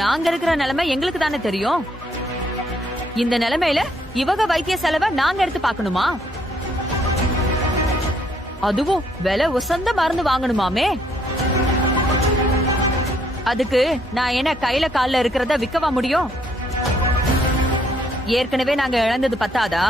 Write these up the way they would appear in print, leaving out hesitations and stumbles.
நாங்க இருக்கிற நிலைமை எங்களுக்கு தானே தெரியும். இந்த நிலைமையில இவக வைத்திய செலவை நாங்க எடுத்து பாக்கணுமா? அதுவும் விலை உசந்த மருந்து வாங்கணுமாமே. அதுக்கு நான் என்ன கையில கால்ல இருக்கிறத விற்கவா முடியும்? ஏற்கனவே நாங்க இழந்தது பத்தாதா?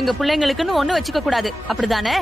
எங்க பிள்ளைங்களுக்குன்னு ஒண்ணு வச்சுக்க கூடாது, அப்படிதானே?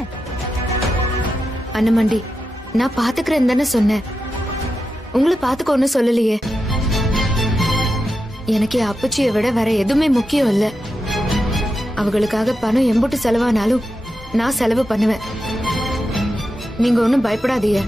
அண்ணமண்டி, நான் பாத்துக்கிறேன் தானே சொன்னேன். உங்களை பாத்துக்க ஒன்னும் சொல்லலையே. எனக்கு அப்பச்சியை விட வேற எதுவுமே முக்கியம் இல்ல. அவங்களுக்காக பணம் எம்புட்டு செலவானாலும் நான் செலவு பண்ணுவேன். நீங்க ஒன்னும் பயப்படாதீங்க.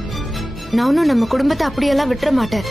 நான் ஒன்னும் நம்ம குடும்பத்தை அப்படியெல்லாம் விட்டுற மாட்டேன்.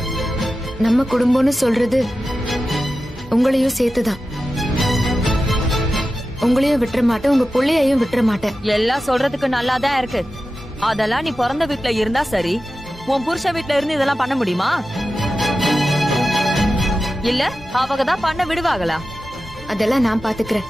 நம்ம குடும்பம்னு சொல்றது உங்களையும் சேர்த்துதான். உங்களையும் விட்டுற மாட்டேன், உங்க பிள்ளையையும் விட்டுற மாட்டேன். எல்லாம் சொல்றதுக்கு நல்லாதான் இருக்கு. அதெல்லாம் நீ பிறந்த வீட்டுல இருந்தா சரி. உன் புருஷ வீட்டுல இருந்து இதெல்லாம் பண்ண முடியுமா? இல்ல அவங்கதான் பண்ண விடுவாங்களா? அதெல்லாம் நான் பாத்துக்கிறேன்.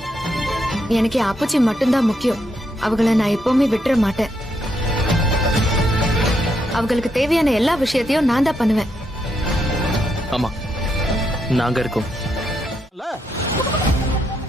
எனக்கு அப்பச்சி மட்டும்தான் முக்கியம். அவங்கள நான் எப்பவுமே விட்டுற மாட்டேன். அவங்களுக்கு தேவையான எல்லா விஷயத்தையும் நான் தான் பண்ணுவேன். ஆமா, நாங்க இருக்கோம்.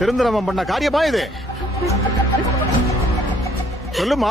திருந்தரமம் பண்ண காரியமா இது? சொல்லுமா,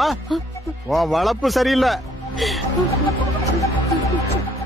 உன் வளர்ப்பு சரியில்லை.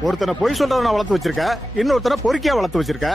ஒருத்தனை பொய் சொல்றவன வளர்த்து வச்சிருக்க, இன்னொருத்தனை பொறுக்கியா வளர்த்து வச்சிருக்க.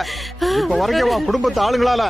இப்ப வரைக்கும் உன் குடும்பத்து ஆளுங்களால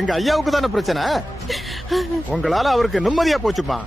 எங்க ஐயாவுக்கு தானே பிரச்சனை. உங்களால அவருக்கு நிம்மதியா போச்சுமா.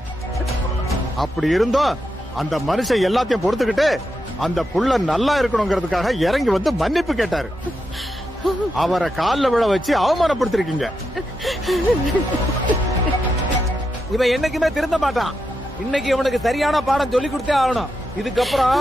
அப்படி இருந்தோம் அந்த மனுஷன் எல்லாத்தையும் பொறுத்துக்கிட்டு அந்த புள்ள நல்லா இருக்கணுங்கிறதுக்காக இறங்கி வந்து மன்னிப்பு கேட்டாரு. அவரை கால்ல விழ வச்சு அவமானப்படுத்திருக்கீங்க. இவன் என்னைக்குமே திருந்த மாட்டான். இன்னைக்கு இவனுக்கு சரியான பாடம் சொல்லி கொடுத்தே ஆகணும். இதுக்கப்புறம்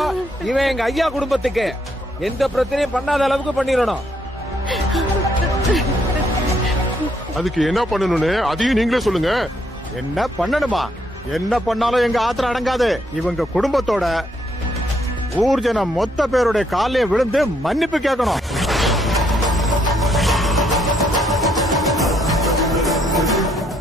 இவன் எங்க ஐயா குடும்பத்துக்கு எந்த பிரச்சனையும் பண்ணாத அளவுக்கு பண்ணிடணும். அதுக்கு என்ன பண்ணணும்னு அதையும் நீங்களே சொல்லுங்க. என்ன பண்ணணுமா? என்ன பண்ணாலும் எங்க ஆத்திரம் அடங்காது. இவங்க குடும்பத்தோட ஊர் ஜனம் மொத்த பேருடைய காலையும் விழுந்து மன்னிப்பு கேட்கணும்.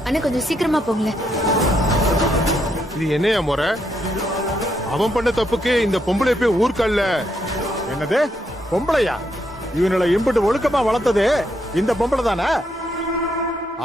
அண்ணா கொஞ்சம் சீக்கிரமா போங்களேன். இது என்னையா முறை? அவன் பண்ண தப்புக்கு இந்த பொம்பளை போய் ஊர்க்கல்ல. என்னது பொம்பளையா? இவனுல இம்புட்டு ஒழுக்கமா வளர்த்தது இந்த பொம்பளை தானே.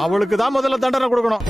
அவளுக்கு தான் முதல்ல தண்டனை கொடுக்கணும்.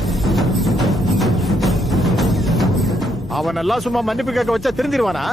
அவன் எல்லாம் சும்மா மன்னிப்பு கேட்க வச்சா திருந்திருவானா?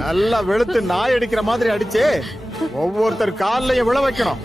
நல்லா வெளுத்து நாய் அடிக்கிற மாதிரி அடிச்சு ஒவ்வொருத்தர் காலையும் விழ வைக்கணும்.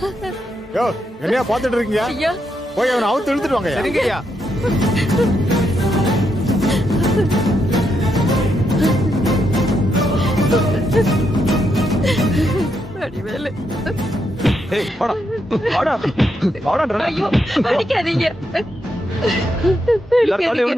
யோ, என்னையா பாத்துட்டு இருக்கீங்க? போய் அவனை அவுத்து இழுத்துட்டு வாங்க. சரிங்கய்யா.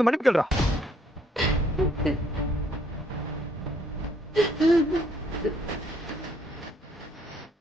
மன்னிப்பு கேள்றா.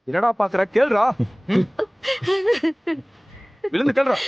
என்னடா பாக்குற? கேள்றா. விழுந்து கேள்றா.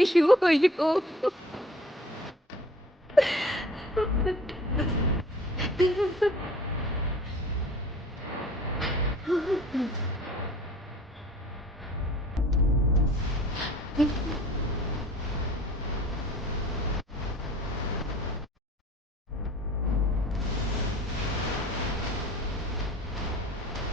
ஐயோ ஐயோ.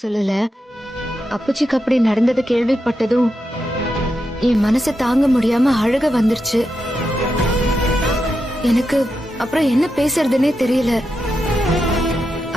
சொல்லல. அப்பச்சிக்கு அப்படி நடந்தது கேள்விப்பட்டதும் என் மனசை தாங்க முடியாம அழுக வந்துருச்சு. எனக்கு அப்புறம் என்ன பேசுறதுன்னே தெரியல.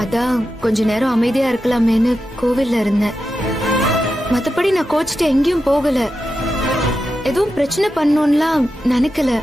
அதான் கொஞ்ச நேரம் அமைதியா இருக்கலாமேன்னு கோவில்ல இருந்தேன். மத்தபடி நான் கோச்சிட்டு எங்கேயும் போகல. எதுவும் பிரச்சனை பண்ணணும்லாம் நினைக்கல.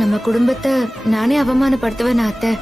நம்ம குடும்பத்தை நானே அவமானப்படுத்துவேன். அத்தை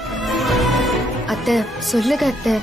அத்தை சொல்லுங்க அத்தை.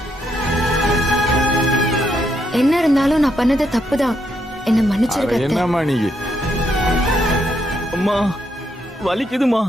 என்ன இருந்தாலும் நான் பண்ணது தப்புதான். என்ன மன்னிச்சிருக்க. என்னம்மா நீ? அம்மா வலிக்குதுமா.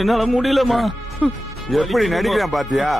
என்னால முடியலமா. எப்படி நடிக்கிறேன் பாத்தியா?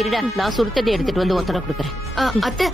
இருடா, நான் சுடு தண்ணி எடுத்துட்டு வந்து ஒத்தனை கொடுக்கறேன். அத்தை,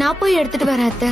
நான் போய் எடுத்துட்டு வரேன் அத்தை.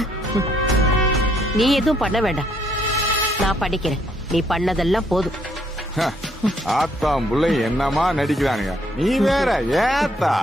நீ எதுவும் பண்ண வேண்டாம், நான் படிக்கிறேன். நீ பண்ணதெல்லாம் போதும். ஆத்தாம் புள்ளை என்னமா நடிக்கிறானுங்க. நீ வேற ஏத்தா.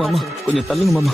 மாமா கொஞ்சம் தள்ளுங்க மாமா.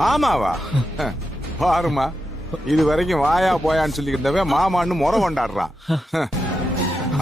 மாமாவா? பாருமா, இது வரைக்கும் வாயா போயான்னு சொல்லிக்கிட்டவன் மாமான்னு முறை கொண்டாடுறான்.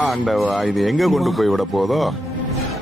ஆண்டவா, இது எங்க கொண்டு போய் விட போதோ?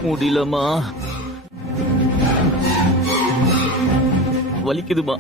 முடியலமா, வலிக்குதுமா.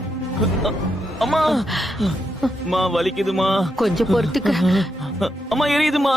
அம்மா அம்மா வலிக்குதுமா. கொஞ்சம் பொறுத்துக்க. அம்மா எரியுதுமா.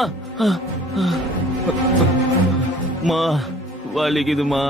அம்மா வலிக்குதுமா.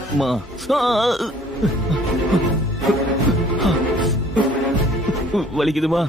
அம்மா வலிக்குதுமா.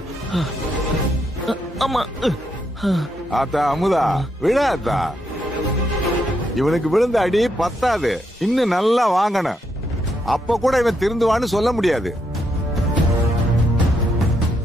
அம்மா. ஆத்தா அமுதா, விடாத்தா. இவனுக்கு விழுந்த அடி பத்தாது, இன்னும் நல்லா வாங்கணும். அப்ப கூட இவன் திருந்துவான்னு சொல்ல முடியாது.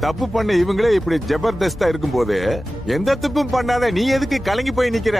தப்பு பண்ண இவங்களே இப்படி ஜபர்தஸ்தா இருக்கும் போது எந்த தப்பும் பண்ணாத நீ எதுக்கு கலங்கி போய் நிக்கிற?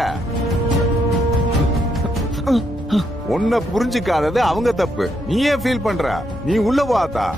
உன்னை புரிஞ்சுக்காதது அவங்க தப்பு. நீ ஏன் ஃபீல் பண்ற? நீ உள்ள வாத்தா.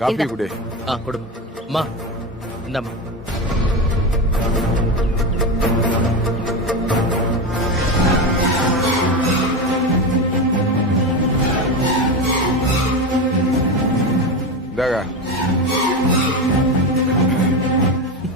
காபி குடி. கொடுமா. அம்மா இந்தாம்மா.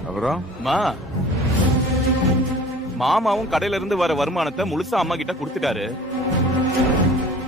அப்புறம் மாமாவும் கடையில இருந்து வர வருமானத்தை முழுசா அம்மா கிட்ட கொடுத்துட்டாரு.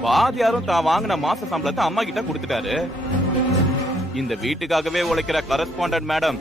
வாதியாரும் தான் வாங்கின மாச சம்பளத்தை அம்மா கிட்ட கொடுத்துட்டாரு. இந்த வீட்டுக்காகவே உழைக்கிற கரஸ்பாண்டன்ட் மேடம்,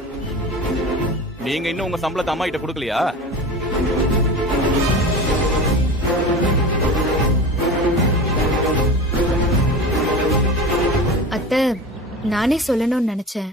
நீங்க இன்னும் உங்க சம்பளத்தை அம்மா கிட்ட கொடுக்கலையா? அத்தை, நானே சொல்லணும்னு நினைச்சேன்.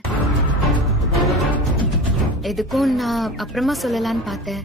எதுக்கும் நான் அப்புறமா சொல்லலான்னு பார்த்தேன்.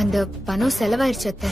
அந்த பணம் செலவாயிருச்சு அத்தை.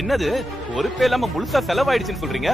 என்னது, பொறுப்பே இல்லாம முழுசா செலவாயிடுச்சுன்னு சொல்றீங்க?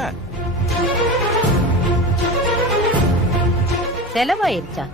செலவாயிருச்சா?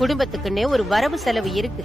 குடும்பத்துக்குன்னே ஒரு வரவு செலவு இருக்கு.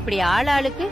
இப்படி ஆளாளுக்கு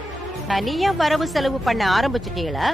தனியா வரவு செலவு பண்ண ஆரம்பிச்சுட்டீங்களா?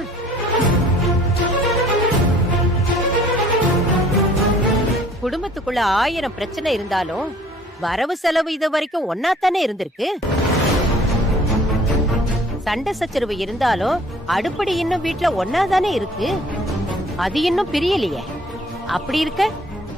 குடும்பத்துக்குள்ள 1000 பிரச்சனை இருந்தாலும் வரவு செலவு இது வரைக்கும் ஒன்னாத்தானே இருந்திருக்கு. சண்டை சச்சரவு இருந்தாலும் அடுப்படி இன்னும் வீட்டுல ஒன்னாதானே இருக்கு. அது இன்னும் பிரியலையே. அப்படி இருக்க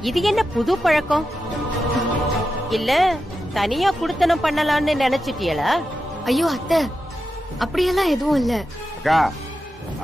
இது என்ன புது பழக்கம்? இல்ல தனியா குடுத்தனம் பண்ணலாம்னு நினைச்சிட்டியலா? ஐயோ அத்தை, அப்படியெல்லாம் எதுவும் இல்ல. அக்கா,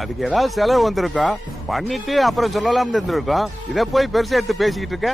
அதுக்கு ஏதாவது செலவு வந்திருக்கோம், பண்ணிட்டு அப்புறம் சொல்லலாம்னு இருந்திருக்கோம். இத போய் பெருசா எடுத்து பேசிக்கிட்டு இருக்க.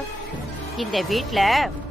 இந்த வீட்ல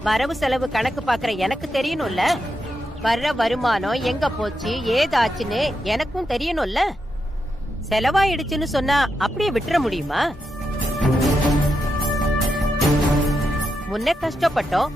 வரவு செலவு கணக்கு பாக்குற எனக்கு தெரியணும்ல. வர்ற வருமானம் எங்க போச்சு ஏதாச்சுன்னு எனக்கும் தெரியணும்ல. செலவாயிடுச்சுன்னு சொன்னா அப்படியே விட்டுற முடியுமா? முன்ன கஷ்டப்பட்டோம்,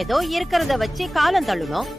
ஏதோ இருக்கிறத வச்சு காலம் தள்ளணும்.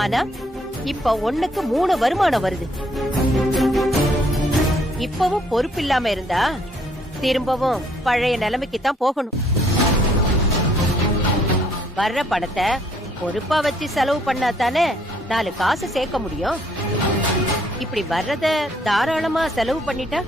ஆனா இப்ப 1க்கு 3 வருமானம் வருது. இப்பவும் பொறுப்பு இல்லாம இருந்தா திரும்பவும் பழைய நிலைமைக்கு தான் போகணும். வர்ற பணத்தை பொறுப்பா வச்சு செலவு பண்ணா தானே 4 காசு சேர்க்க முடியும். இப்படி வர்றத தாராளமா செலவு பண்ணிட்டா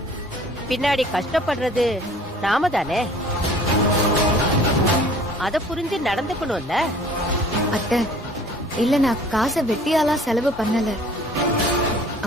பின்னாடி கஷ்டப்படுறது நாம தானே. அத புரிஞ்சு நடந்துக்கணும்ல. அத்தை, இல்ல நான் காசை வெட்டியாலா செலவு பண்ணல.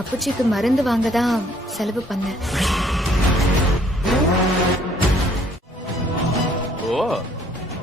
அப்புச்சிக்கு மருந்து வாங்க தான் செலவு பண்ணேன். ஓ,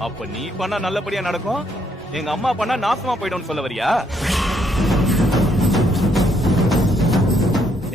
அப்ப நீ பண்ணா நல்லபடியா நடக்கும், எங்க அம்மா பண்ணா நாசமா போயிடும் சொல்ல வரியா?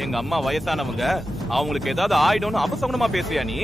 எங்க அம்மா வயசானவங்க, அவங்களுக்கு ஏதாவது ஆயிடும்னு அபசகுனமா பேசுறியா நீ?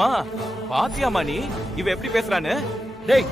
மா பாத்தியாமா நீ இவ எப்படி பேசுறான்னு? டேய்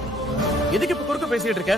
எதுக்கு இப்ப குறுக்க பேசிட்டு இருக்க?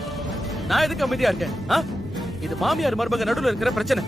நான் எதுக்கு அமைதியா இருக்கேன்? ஆ? இது மாமியார் மருமக நடுவுல இருக்கிற பிரச்சனை.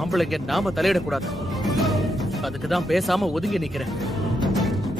ஆம்பளைங்க நாம தலையிடக்கூடாது. அதுக்கு தான் பேசாம ஒதுங்கி நிக்கிறேன்.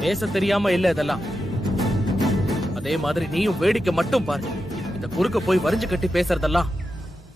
பேச தெரியாம இல்ல இதெல்லாம். அதே மாதிரி நீயும் வேடிக்கை மட்டும் பாரு. இந்த குறுக்க போய் வரிஞ்சு கட்டி பேசுறதெல்லாம்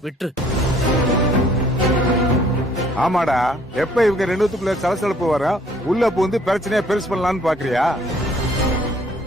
விட்டுரு. ஆமாடா, எப்ப இவங்க ரெண்டுத்துக்குள்ள சலசலப்பு வர உள்ள பூந்து பிரச்சனையை பெருசு பண்ணலாம்னு பாக்குறியா?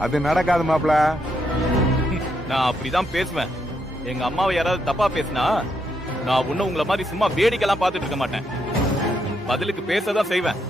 அது நடக்காது மாப்ள. நான் அப்படிதான் பேசுவேன். எங்க அம்மாவை யாராவது தப்பா பேசினா நான் ஒன்னும் உங்களை மாதிரி சும்மா வேடிக்கைலாம் பார்த்துட்டு இருக்க மாட்டேன். பதிலுக்கு பேசதான் செய்வேன்.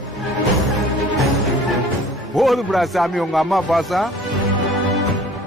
போதும்டா சாமி உங்க அம்மா பாசம்.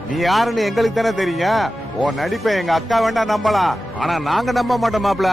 நீ யாருன்னு எங்களுக்கு தானே தெரியும். உன் நடிப்பை எங்க அக்கா வேண்டா நம்பலாம், ஆனா நாங்க நம்ப மாட்டோம் மாப்ள.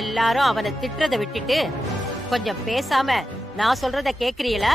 எல்லாரும் அவனை திட்டுறதை விட்டுட்டு கொஞ்சம் பேசாம நான் சொல்றத கேக்குறீங்களா?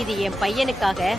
இது என் பையனுக்காக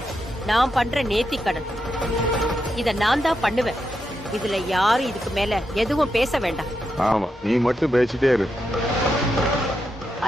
நான் பண்ற நேர்த்திக்கடன். இத நான் தான் பண்ணுவேன். இதுல யாரும் இதுக்கு மேல எதுவும் பேச வேண்டாம். ஆமா, நீ மட்டும் பேசிட்டே இரு.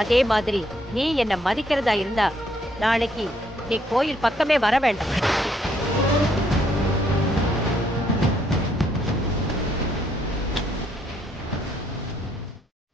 அதே மாதிரி நீ என்ன மதிக்கிறதா இருந்தா நாளைக்கு நீ கோயில் பக்கமே வர வேண்டாம்.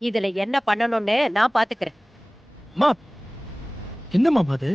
இதுல என்ன பண்ணணும்னு நான் பாத்துக்கிறேன். மா என்னம்மா அது?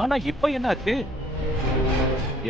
ஆனா இப்ப என்னாச்சு?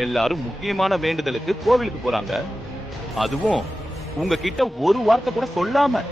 எல்லாரும் முக்கியமான வேண்டுதலுக்கு கோவிலுக்கு போறாங்க. அதுவும் உங்ககிட்ட ஒரு வார்த்தை கூட சொல்லாம.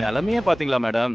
நிலைமையே பாத்தீங்களா மேடம்?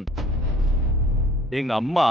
எங்க அம்மா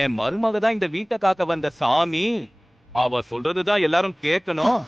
என் மருமக தான் இந்த வீட்டை காக்க வந்த சாமி. அவ சொல்றதுதான் எல்லாரும் கேட்கணும்.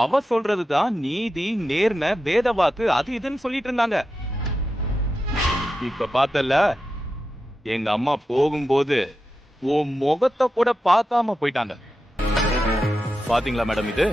அவ சொல்றதுதான் நீதி, நேர்மை, வேத வாக்கு, அது இதுன்னு சொல்லிட்டு இருந்தாங்க. இப்ப பார்த்தல, எங்க அம்மா போகும்போது உன் முகத்தை கூட பார்க்காம போயிட்டாங்க. பாத்தீங்களா மேடம்? இது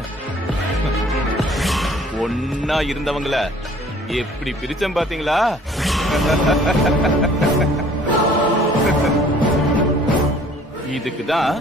ஒன்னா இருந்தவங்கள எப்படி பிரிச்சம் பாத்தீங்களா? இதுக்குதான்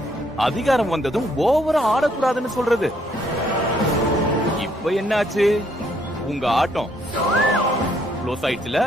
அதிகாரம் வந்ததும் ஓவரா ஆடக்கூடாதுன்னு சொல்றது. இப்ப என்னாச்சு? உங்க ஆட்டம் க்ளோஸ் ஆயிடுச்சுல.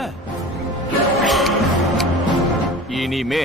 இனிமே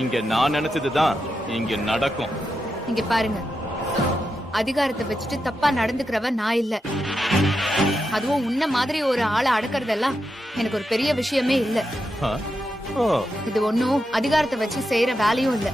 இங்க நான் நினைச்சதுதான் இங்க நடக்கும். இங்க பாருங்க, அதிகாரத்தை வச்சுட்டு தப்பா நடந்துக்கிறவ நான் இல்ல. அதுவும் உன்ன மாதிரி ஒரு ஆளை அடக்கறதெல்லாம் எனக்கு ஒரு பெரிய விஷயமே இல்ல. இது ஒன்னும் அதிகாரத்தை வச்சு செய்யற வேலையும் இல்ல.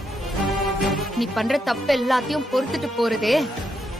நீ பண்ற தப்பு எல்லாத்தையும் பொறுத்துட்டு போறதே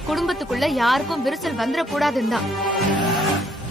குடும்பத்துக்குள்ள யாருக்கும் விரிசல் வந்துட கூடாதுன்னு தான்.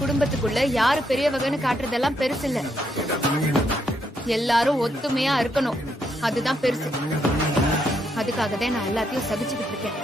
குடும்பத்துக்குள்ள யாரு பெரியவகன்னு காட்டுறதெல்லாம் பெருசு இல்ல. எல்லாரும் ஒத்துமையா இருக்கணும், அதுதான் பெருசு. அதுக்காக தான் நான் எல்லாத்தையும் சகிச்சுக்கிட்டு இருக்கேன்.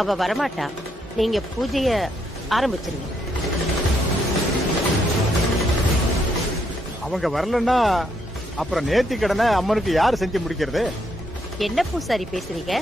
அவ வரமாட்டா. நீங்க பூஜைய ஆரம்பிச்சிருங்க. அவங்க வரலன்னா அப்புறம் நேர்த்தி கடனை அம்மனுக்கு யாரு செஞ்சு முடிக்கிறது? என்ன பூசாரி பேசுறீங்க?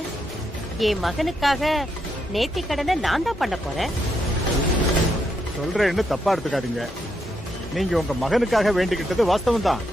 என் மகனுக்காக நேர்த்திக்கடனை நான் தான் பண்ண போறேன். சொல்றேன்னு தப்பா எடுத்துக்காதீங்க. நீங்க உங்க மகனுக்காக வேண்டிக்கிட்டது வாஸ்தவம் தான்.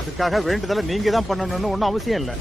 அதுக்காக வேண்டுதலை நீங்க தான் பண்ணணும்னு ஒன்னும் அவசியம் இல்ல.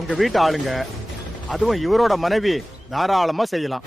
உங்க வீட்டு ஆளுங்க, அதுவும் இவரோட மனைவி தாராளமா செய்யலாம்.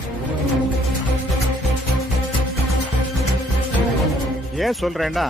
ஏன் சொல்றேன்னா,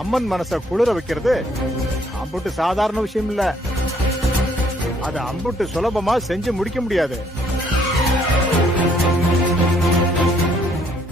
அம்மன் மனச குளிர வைக்கிறது அம்புட்டு சாதாரண விஷயம் இல்ல. அது அம்புட்டு சுலபமா செஞ்சு முடிக்க முடியாது.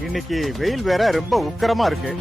இன்னைக்கு வெயில் வேற ரொம்ப உக்கிரமா இருக்கு.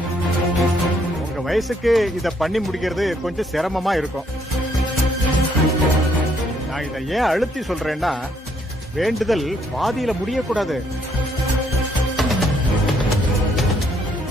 உங்க வயசுக்கு இத பண்ணி முடிக்கிறது கொஞ்சம் சிரமமா இருக்கும். நான் இதை ஏன் அழுத்தி சொல்றேன்னா, வேண்டுதல் பாதியில முடியக்கூடாது.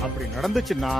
அப்படி நடந்துச்சுன்னா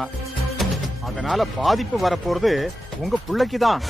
அதனால பாதிப்பு வரப்போறது உங்க பிள்ளைக்கு தான்.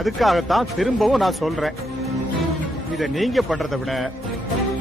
அதுக்காகத்தான் திரும்பவும் நான் சொல்றேன், இத நீங்க பண்றதை விட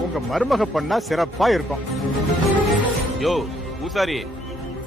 உங்க மருமக பண்ணா சிறப்பா இருக்கும். யோ பூசாரி,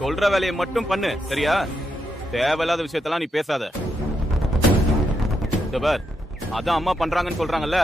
சொல்ற வேலையை மட்டும் பண்ணு, சரியா? தேவையில்லாத விஷயத்தெல்லாம் நீ பேசாத. அதான் அம்மா பண்றாங்கன்னு சொல்றாங்கல்ல,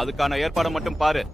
அதுக்கான ஏற்பாடு மட்டும் பாரு.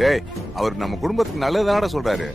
டேய் அவர் நம்ம குடும்பத்துக்கு நல்லதுதானடா சொல்றாரு.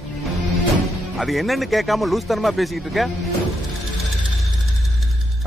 அது என்னன்னு கேட்காம லூஸ் தனமா பேசிக்கிட்டு இருக்க.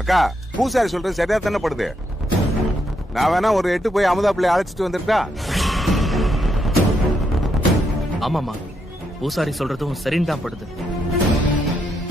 அக்கா பூசாரி சொல்றது சரியா தானே படுது. நான் வேணா ஒரு 8 போய் அமுதா பிள்ளை அழைச்சிட்டு வந்துட்டா. ஆமாமா, பூசாரி சொல்றதும் சரின்னு தான் படுது.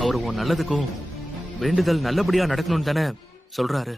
அவரு உன் நல்லதுக்கும் வேண்டுதல் நல்லபடியா நடக்கணும்னு தானே சொல்றாரு.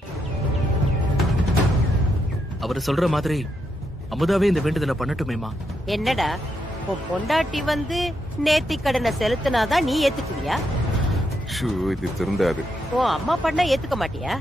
அவரு சொல்ற மாதிரி அமுதாவே இந்த வேண்டுதலை பண்ணட்டுமேமா. என்னடா உன் பொண்டாட்டி வந்து நேத்தி கடனை செலுத்தினாதான் நீ ஏத்துக்குவியா? ஷூ, இது திருந்தாது. உன் அம்மா பண்ணா ஏத்துக்க மாட்டியா?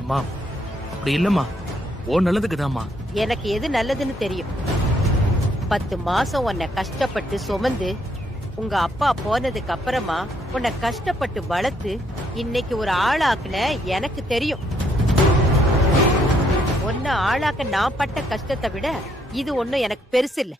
அம்மா அப்படி இல்லம்மா, ஓ நல்லதுக்குதாம்மா. எனக்கு எது நல்லதுன்னு தெரியும். 10 மாசம் உன்னை கஷ்டப்பட்டு சுமந்து உங்க அப்பா போனதுக்கு அப்புறமா உன்னை கஷ்டப்பட்டு வளர்த்து இன்னைக்கு ஒரு ஆளாக்குன எனக்கு தெரியும். உன்னை ஆளாக்க நான் பட்ட கஷ்டத்தை விட இது ஒண்ணும் எனக்கு பெருசு இல்ல.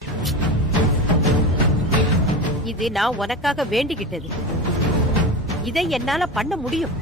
இது நான் உனக்காக வேண்டிக்கிட்டது. இதை என்னால பண்ண முடியும்.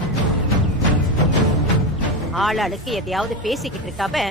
ஆளாளுக்கு எதையாவது பேசிக்கிட்டு இருக்காம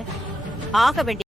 ஆக வேண்டிய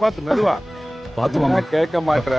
பார்த்து மெதுவா பாத்து கேட்க மாட்டேற.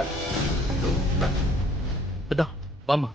அதான் வாமா.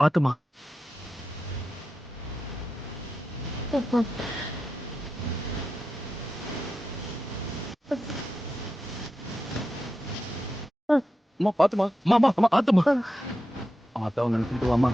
பாத்துமா. அம்மா பாத்துமா. மாமா அம்மா பாத்துமா. அதான் நினைச்சிட்டு வாமா.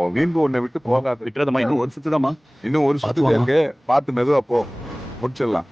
உன் வீம்பு உன்னை விட்டு போகாது. விட்டுறதம்மா, இன்னும் ஒரு சுத்துதாம்மா. இன்னும் ஒரு சுத்து இருக்கு, பார்த்து மெதுவா போ, முடிச்சிடலாம்.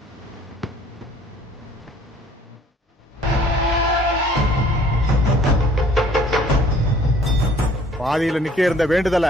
பாதியில நிக்க இருந்த வேண்டுதல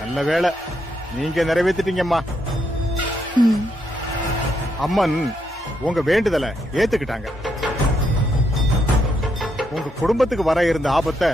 நல்ல வேளை நீங்க நிறைவேற்றிட்டீங்கம்மா. அம்மன் உங்க வேண்டுதலை ஏத்துக்கிட்டாங்க. உங்க குடும்பத்துக்கு வர இருந்த ஆபத்தை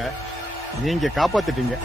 நீங்க காப்பாத்திட்டீங்க.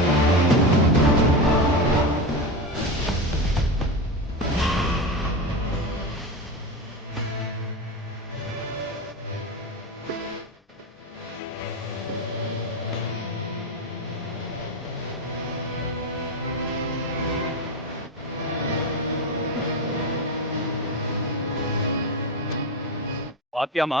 பாத்தியாமா,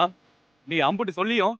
நீ அம்புட்டு சொல்லியும்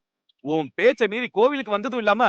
உன் பேச்ச மீறி கோவிலுக்கு வந்ததும் இல்லாம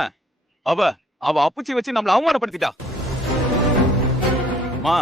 அவ அப்புச்சி வச்சு நம்மள அவமானப்படுத்திட்டா. மா,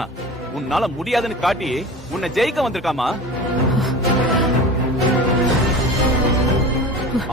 உன்னால முடியாதுன்னு காட்டி உன்னை ஜெயிக்க வந்திருக்காமா.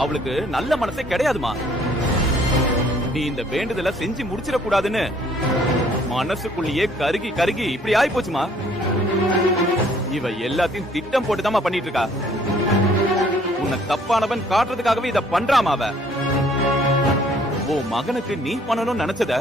அவளுக்கு நல்ல மனசே கிடையாதுமா. நீ இந்த வேண்டுதலை செஞ்சு முடிச்சிட கூடாதுன்னு மனசுக்குள்ளேயே கருகி கருகி இப்படி ஆயி போச்சுமா. இவ எல்லாத்தையும் திட்டம் போட்டுதாமா பண்ணிட்டு இருக்கா. உன்னை தப்பானவன் காட்டுறதுக்காகவே இத பண்றாமா அவ. உன் மகனுக்கு நீ பண்ணணும்னு நினைச்சத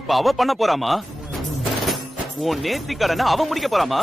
இப்ப அவ பண்ண போறாமா. உன் நேர்த்தி கடனை அவ முடிக்க போறாமா.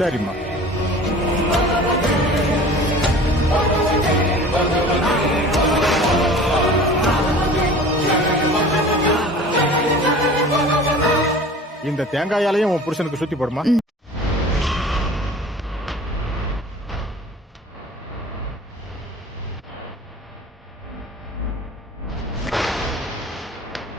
சரிம்மா. இந்த தேங்காயாலையும் உன் புருஷனுக்கு சுத்தி போடுமா.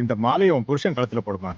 இந்த மாலையை உன் புருஷன் கழுத்துல போடுமா.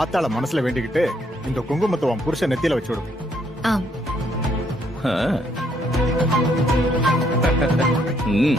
ஆத்தாள மனசுல வேண்டிக்கிட்டு இந்த குங்குமத்தை உன் புருஷன் நெத்தியில வச்சு விடும். ஆம். ம்.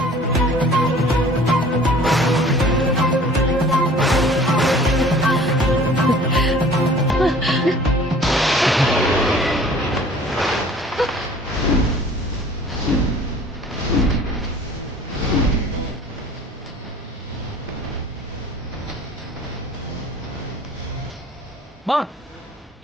மா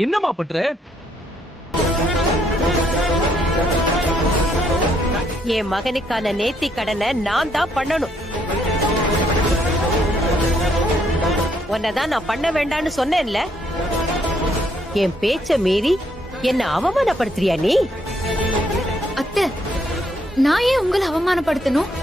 என்னம்மா பண்ற? என் மகனுக்கான நேர்த்தி கடனை நான் தான் பண்ணணும். உன்னதான் நான் பண்ண வேண்டாம்னு சொன்னேன்ல. என் பேச்ச மீறி என்ன அவமானப்படுத்துறியா நீ? அத்தை, நான் ஏன் உங்களை அவமானப்படுத்தணும்?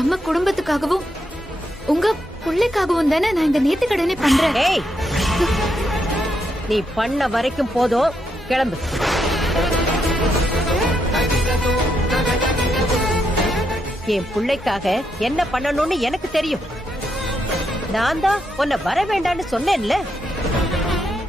நம்ம குடும்பத்துக்காகவும் உங்க பிள்ளைக்காகவும் தானே நான் இந்த நேர்த்தி கடனை பண்றேன். ஏய், நீ பண்ண வரைக்கும் போதும், கிளம்பு. என் பிள்ளைக்காக என்ன பண்ணணும்னு எனக்கு தெரியும். நான் தான் உன்னை வர வேண்டாம்னு சொன்னேன்ல.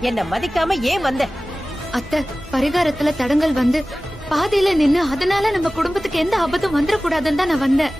என்ன மதிக்காம ஏன் வந்த? அத்தை, பரிகாரத்துல தடங்கள் வந்து பாதையில நின்னு அதனால நம்ம குடும்பத்துக்கு எந்த ஆபத்தும் வந்துடக்கூடாதுன்னு தான் நான் வந்தேன்.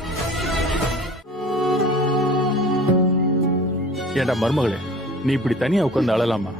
ஏண்டா மருமகளே, நீ இப்படி தனியா உட்கார்ந்து அழலாமா?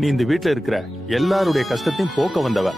நீ இந்த வீட்டுல இருக்கிற எல்லாருடைய கஷ்டத்தையும் போக்க வந்தவ.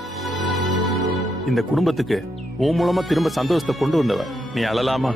இந்த குடும்பத்துக்கு உன் மூலமா திரும்ப சந்தோஷத்தை கொண்டு வந்தவ. நீ அழலாமா?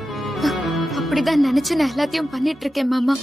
அப்படிதான் நினைச்சு நான் எல்லாத்தையும் பண்ணிட்டு இருக்கேன் மாமா.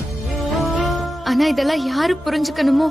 ஆனா இதெல்லாம் யாரு புரிஞ்சுக்கணுமோ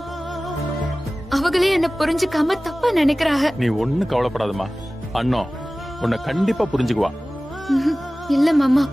அவங்களே என்ன புரிஞ்சுக்காம தப்பா நினைக்கிறாங்க. நீ ஒண்ணு கவலைப்படாதமா, அண்ணா உன்னை கண்டிப்பா புரிஞ்சுக்குவா. இல்ல மாமா,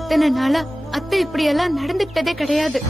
இத்தனை நாளா அத்தை இப்படி எல்லாம் நடந்துகிட்டதே கிடையாது.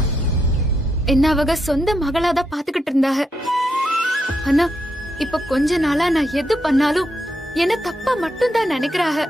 என்ன அவங்க சொந்த மகளாதான் பாத்துக்கிட்டு இருந்தாங்க. ஆனா இப்ப கொஞ்ச நாளா நான் எது பண்ணாலும் என்ன தப்பா மட்டும் தான் நினைக்கிறாங்க.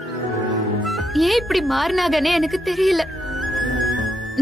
ஏன் இப்படி மாறினாங்கன்னே எனக்கு தெரியல.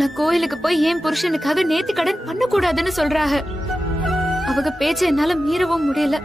நான் கோயிலுக்கு போய் என் புருஷனுக்காக நேர்த்தி கடன் பண்ண கூடாதுன்னு சொல்றாங்க. அவங்க பேச்ச என்னால மீறவும் முடியல.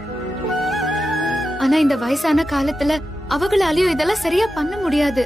ஆனா இந்த வயசான காலத்துல அவங்களாலயும் இதெல்லாம் சரியா பண்ண முடியாது.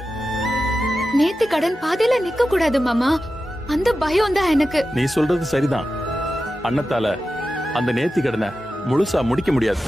நேர்த்தி கடன் பாதையில நிக்க கூடாது மாமா, அந்த பயம் தான் எனக்கு. நீ சொல்றது சரிதான். அண்ணத்தால அந்த நேர்த்தி கடனை முழுசா முடிக்க முடியாது.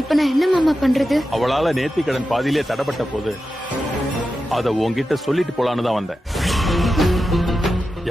இப்ப நான் என்ன மாமா பண்றது? அவளால நேர்த்தி கடன் பாதியிலே தடப்பட்ட போது அத உன்கிட்ட சொல்லிட்டு போலான்னு தான் வந்தேன்.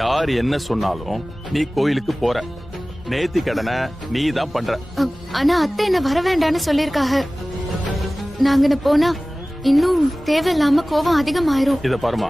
யார் என்ன சொன்னாலும் நீ கோயிலுக்கு போற, நேர்த்தி கடனை நீ தான் பண்ற. ஆனா அத்தை என்ன வர வேண்டாம்னு சொல்லிருக்காங்க. நாங்க போனா இன்னும் தேவையில்லாம கோபம் அதிகமாயிரும். இத பாருமா,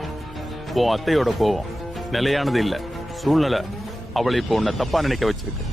உன் அத்தையோட கோபம் நிலையானது இல்ல. சூழ்நிலை அவளை இப்போ உன்னை தப்பா நினைக்க வச்சிருக்கு.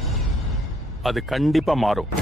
அது கண்டிப்பா மாறும்.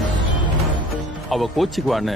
அவ கோச்சிக்குவான்னு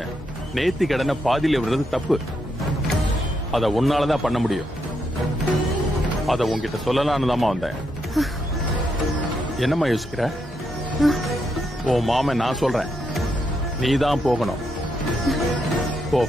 நேர்த்தி கடனை பாதியில விடுறது தப்பு. அத உன்னாலதான் பண்ண முடியும். அத உன்கிட்ட சொல்லலான்னு தாமா வந்தேன். என்னம்மா யோசிக்கிற? உன் மாமன் நான் சொல்றேன், நீதான் போகணும். போ.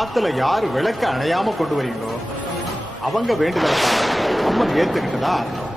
ஆத்துல யாரு விளக்க அணையாம கொண்டு வரீங்களோ அவங்க வேண்டுதல் அம்மன் ஏத்துக்கிட்டதா அர்த்தம்.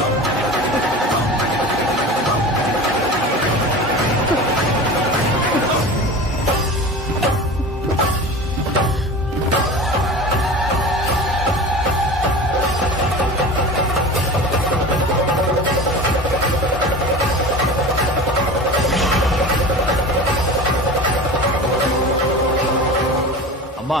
அம்மா,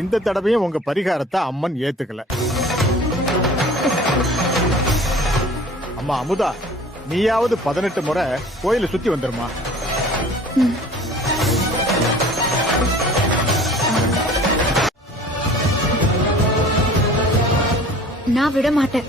இந்த தடவையும் உங்க பரிகாரத்தை அம்மன் ஏத்துக்கல. அம்மா அமுதா, நீயாவது 18 முறை கோயிலை சுத்தி வந்துருமா. நான் விட மாட்டேன்.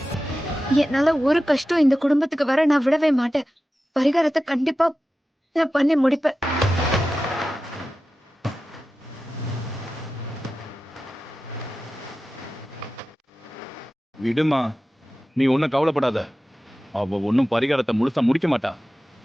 என்னால ஒரு கஷ்டம் இந்த குடும்பத்துக்கு வர நான் விடவே மாட்டேன். பரிகாரத்தை கண்டிப்பா நான் பண்ணி முடிப்பேன். விடுமா, நீ ஒன்னும் கவலைப்படாத. அவ ஒன்னும் பரிகாரத்தை முழுசா முடிக்க மாட்டா.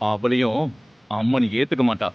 அவளையும் அம்மன் ஏத்துக்க மாட்டா.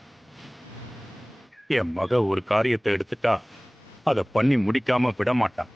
என் மக ஒரு காரியத்தை எடுத்துட்டா அதை பண்ணி முடிக்காம விட மாட்டான்.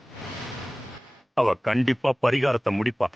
அவ கண்டிப்பா பரிகாரத்தை முடிப்பா.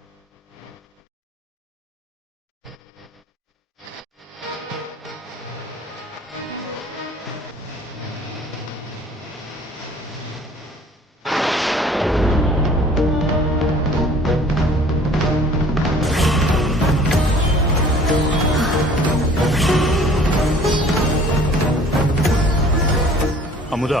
அமுதா,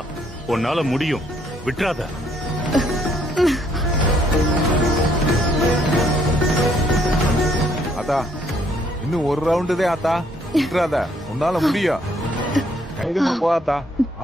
உன்னால முடியும், விட்டுறாத. ஆத்தா, இன்னும் ஒரு ரவுண்டுதே ஆத்தா, விட்டுறாத, உன்னால முடியும். கைதுமா போ ஆத்தா,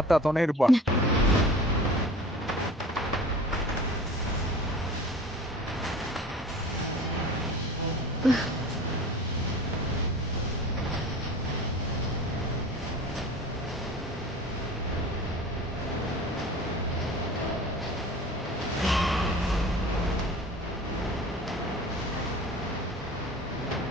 ஆத்தா துணை இருப்பா.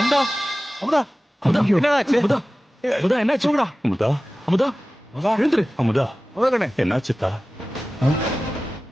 அமுதா, அமுதா, அமுதா, என்னாச்சு? அமுதா, அமுதா, என்னாச்சு? அமுதா, அமுதா, எழுந்துரு. அமுதா, முதல்கண்ணே, என்னாச்சுத்தா?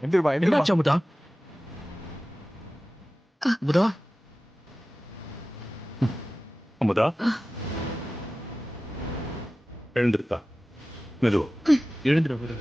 எந்திருப்பா, எந்திருப்பா. என்னாச்சு அமுதா? அமுதா, அமுதா, எழுந்திருக்கா? மெதுவா எழுந்துரு.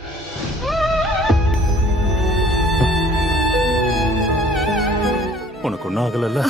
உனக்கு ஒன்னும் ஆகல?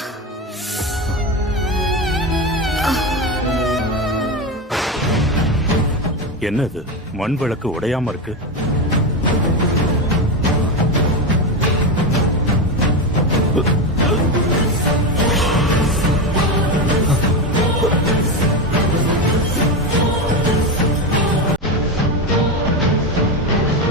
என்னது, மண் விளக்கு உடையாம இருக்கு?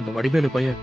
அந்த வடிவேலு பையன்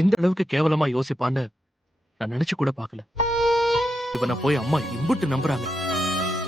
இந்த அளவுக்கு கேவலமா யோசிப்பான்னு நான் நினைச்சு கூட பார்க்கல. இவனை போய் அம்மா இம்புட்டு நம்புறாங்க.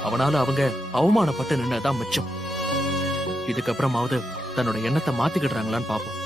அவனால அவங்க அவமானப்பட்டு நின்னதான் மிச்சம். இதுக்கப்புறமாவது தன்னோட எண்ணத்தை மாத்திக்கிடுறாங்களான்னு பாப்போம்.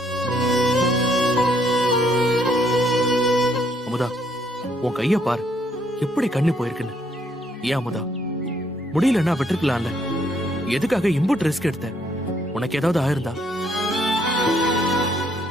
அமுதா, உன் கைய பாரு, எப்படி கண்ணு போயிருக்குன்னு. ஏன் அமுதா, முடியலன்னா விட்டுருக்கலாம்ல. எதுக்காக இம்புட் ரிஸ்க் எடுத்த? உனக்கு ஏதாவது ஆயிருந்தா?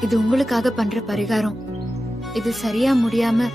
இது உங்களுக்காக பண்ற பரிகாரம். இது சரியா முடியாம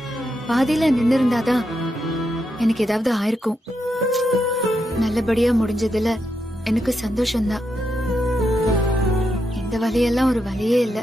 பாதியில நின்னு இருந்தாதான் எனக்கு ஏதாவது ஆயிருக்கும். நல்லபடியா முடிஞ்சதுல எனக்கு சந்தோஷம்தான். இந்த வழியெல்லாம் ஒரு வழியே இல்ல.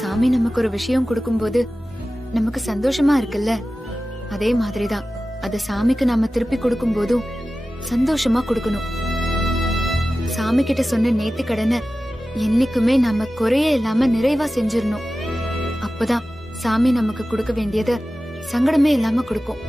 சாமி நமக்கு ஒரு விஷயம் கொடுக்கும்போது நமக்கு சந்தோஷமா இருக்குல்ல, அதே மாதிரிதான் அத சாமிக்கு நாம திருப்பி கொடுக்கும் போதும் சந்தோஷமா கொடுக்கணும். சாமி கிட்ட சொன்ன நேத்து கடனை என்னைக்குமே நம்ம குறையே இல்லாம நிறைவா செஞ்சிடணும். அப்பதான் சாமி நமக்கு கொடுக்க வேண்டியத சங்கடமே இல்லாம கொடுக்கும்.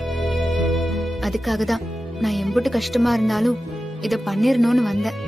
அதுக்காக தான் நான் எம்புட்டு கஷ்டமா இருந்தாலும் இத பண்ணிரணும்னு வந்தேன்.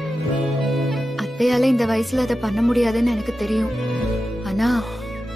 அத்தையால இந்த வயசுல அதை பண்ண முடியாதுன்னு எனக்கு தெரியும். ஆனா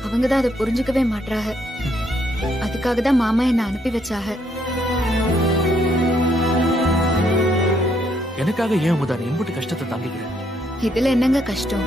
அவங்கதான் அதை புரிஞ்சுக்கவே மாட்டாங்க. அதுக்காக தான் மாமா என்ன அனுப்பி வச்சாக. எனக்காக ஏன் அமுதா எம்புட்டு கஷ்டத்தை தாங்கிக்கிறேன்? இதுல என்னங்க கஷ்டம்?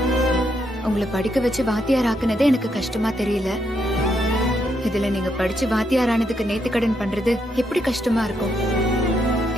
உங்களை படிக்க வச்சு வாத்தியார் ஆக்குனதே எனக்கு கஷ்டமா தெரியல. இதுல நீங்க படிச்சு வாத்தியார் ஆனதுக்கு நேர்த்திக்கடன் பண்றது எப்படி கஷ்டமா இருக்கும்?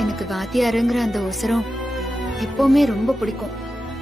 எனக்கு வாத்தியாருங்கிற அந்த ஒசரம் எப்பவுமே ரொம்ப பிடிக்கும்.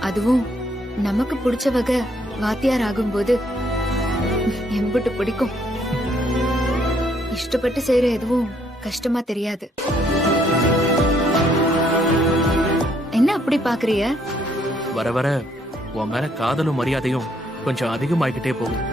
அதுவும் நமக்கு பிடிச்ச வகை வாத்தியார் ஆகும்போது எம்புட்டு பிடிக்கும். இஷ்டப்பட்டு செய்யற எதுவும் கஷ்டமா தெரியாது. என்ன அப்படி பாக்குறிய? வர வர உன் மேல காதலும் மரியாதையும் கொஞ்சம் அதிகமாயிக்கிட்டே போகும்.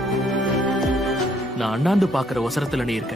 நான் அண்ணாந்து பாக்குற ஒசரத்துல நீ இருக்க.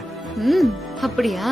அப்படியா?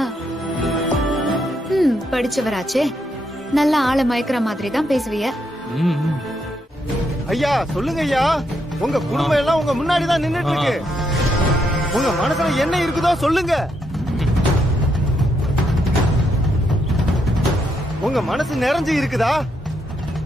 படிச்சவராச்சே, நல்லா ஆள மயக்கிற மாதிரி தான் பேசுவிய. ஐயா சொல்லுங்க ஐயா, உங்க குடும்பம் எல்லாம் உங்க முன்னாடி தான் நின்னுட்டு இருக்கு. உங்க மனசுல என்ன இருக்குதோ சொல்லுங்க. உங்க மனசு நிறைஞ்சு இருக்குதா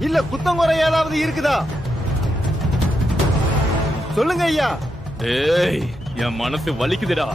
இல்ல குத்தங்குறை ஏதாவது இருக்குதா? சொல்லுங்க ஐயா. ஏய், என் மனசு வலிக்குதுடா.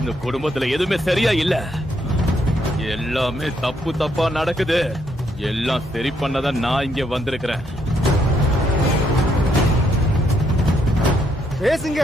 இந்த குடும்பத்துல எதுவுமே சரியா இல்ல. எல்லாமே தப்பு தப்பா நடக்குது. எல்லாம் சரி பண்ணதான் நான் இங்க வந்திருக்கிறேன். பேசுங்க,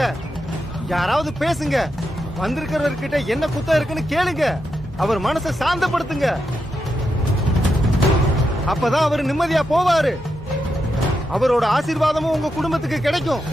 யாராவது பேசுங்க. வந்திருக்கிறவர்கிட்ட என்ன குத்தம் இருக்குன்னு கேளுங்க. அவர் மனசை சாந்தப்படுத்துங்க. அப்பதான் அவர் நிம்மதியா போவாரு. அவரோட ஆசீர்வாதமும் உங்க குடும்பத்துக்கு கிடைக்கும்.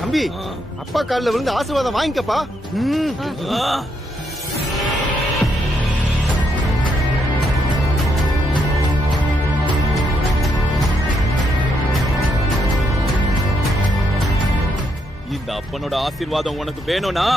தம்பி, அப்பா காலில் விழுந்து ஆசீர்வாதம் வாங்கிக்கப்பா. இந்த அப்பனோட ஆசீர்வாதம் உனக்கு வேணும்னா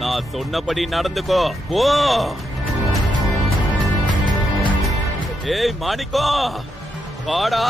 நான் சொன்னபடி நடந்துக்கோ. போ. ஏய் மாணிக்கம், வாடா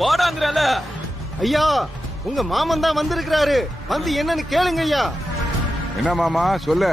வாடாங்கறல. ஐயா, உங்க மாமன் தான் வந்திருக்கிறாரு. வந்து என்னன்னு கேளுங்க ஐயா. என்ன மாமா சொல்லு.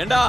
ஏண்டா,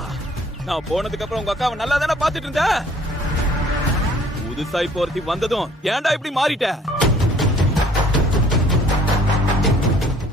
நான் போனதுக்கு அப்புறம் உங்க அக்காவை நல்லா தானே பாத்துட்டு இருந்த. புதுசாய் போர்த்தி வந்ததும் ஏண்டா இப்படி மாறிட்ட?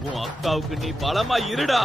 உன் அக்காவுக்கு நீ பலமா இருடா.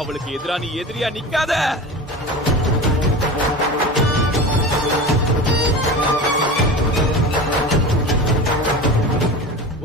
அவளுக்கு எதிரா நீ எதிரியா நிக்காத.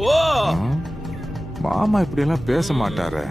ஓ, மாமா இப்படி எல்லாம் பேச மாட்டாரு.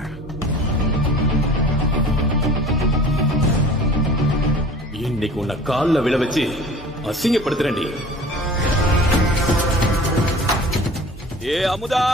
இன்னைக்கு உன்னை கால்ல விழ வச்சு அசிங்கப்படுத்துறேன்டி. ஏ அமுதா,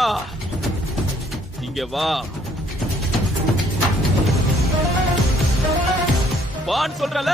இங்க வா. வான்னு சொல்றல.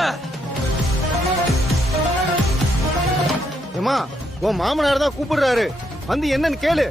ஏமா, உன் மாமனார் தான் கூப்பிடுறாரு. வந்து என்னன்னு கேளு.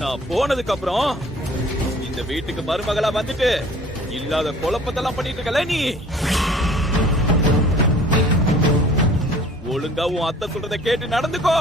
நான் போனதுக்கு அப்புறம் இந்த வீட்டுக்கு மருமகளா வந்துட்டு இல்லாத குழப்பத்தெல்லாம் பண்ணிட்டு இருக்கல நீ. ஒழுங்கா உன் அத்தை சொல்றத கேட்டு நடந்துக்கோ.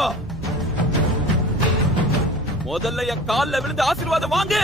முதல்ல என் கால்ல விழுந்து ஆசீர்வாதம் வாங்கு.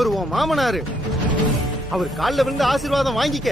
அவர் உன் மாமனாரு. அவர் கால்ல விழுந்து ஆசீர்வாதம் வாங்கிக்க.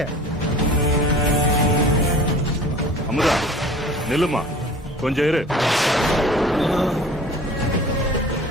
அமுதா நில்லுமா, கொஞ்சம் இரு.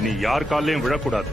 நீ யார் காலையும் விழக்கூடாது.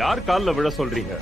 யார் காலில் விழ சொல்றீங்க?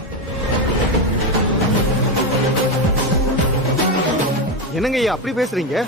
என்னங்க ஐயா அப்படி பேசுறீங்க?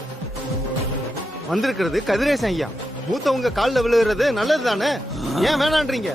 வந்திருக்கிறது கதிரேசன் ஐயா. மூத்தவங்க காலில் விழுகிறது நல்லது தானே, ஏன் வேணான்றீங்க?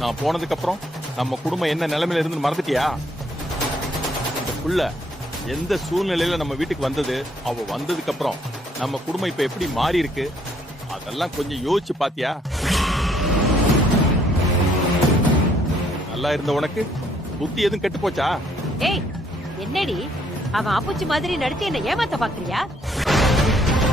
நான் போனதுக்கு அப்புறம் நம்ம குடும்பம் என்ன நிலைமையில இருந்து மறந்துட்டியா? இந்த புள்ள எந்த சூழ்நிலையில நம்ம வீட்டுக்கு வந்தது, அவ வந்ததுக்கு அப்புறம் நம்ம குடும்பம் இப்ப எப்படி மாறி இருக்கு, அதெல்லாம் கொஞ்சம் யோசிச்சு பாத்தியா? நல்லா இருந்த உனக்கு புத்தி எதுவும் கெட்டு போச்சா? ஏய் என்னடி அவன் அப்புச்சி மாதிரி நடிச்சு என்ன ஏமாத்த பாக்குறியா?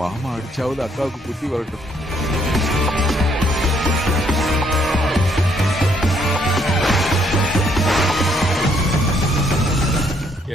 மாமா அடிச்சாவது அக்காவுக்கு புத்தி வரட்டும்.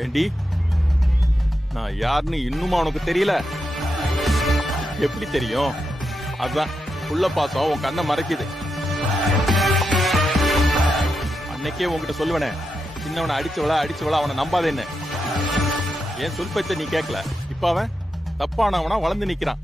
ஏண்டி, நான் யாருன்னு இன்னுமா உனக்கு தெரியல? எப்படி தெரியும்? அதான் புள்ள பாசம் உன் கண்ணை மறைக்குது. அன்னைக்கே உன்கிட்ட சொல்லுவனே, சின்னவனை அடிச்சவளா அவனை நம்பாதேன்னு. ஏன் சொல் பேச்ச நீ கேட்கல. இப்ப அவன் தப்பானவனா வளர்ந்து நிக்கிறான்.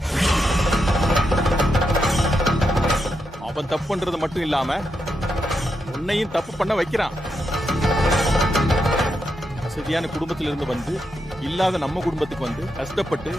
அவன் தப்பு பண்றது மட்டும் இல்லாம உன்னையும் தப்பு பண்ண வைக்கிறான். வசதியான குடும்பத்தில இருந்து வந்து இல்லாத நம்ம குடும்பத்துக்கு வந்து கஷ்டப்பட்டு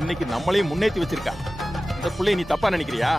இன்னைக்கு நம்மளையும் முன்னேற்றி வச்சிருக்கா. இந்த பிள்ளைய நீ தப்பா நினைக்கிறியா?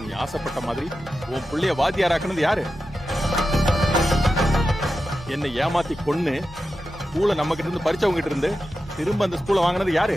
நீ ஆசைப்பட்ட மாதிரி உன் பிள்ளைய வாத்தியாராக்குனது யாரு? என்னை ஏமாத்தி கொன்னு ஸ்கூலை நம்ம கிட்ட இருந்து பறிச்சவங்க கிட்ட இருந்து திரும்ப அந்த ஸ்கூலை வாங்கினது யாரு?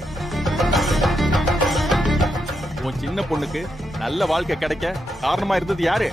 உன் சின்ன பொண்ணுக்கு நல்ல வாழ்க்கை கிடைக்க காரணமா இருந்தது யாரு?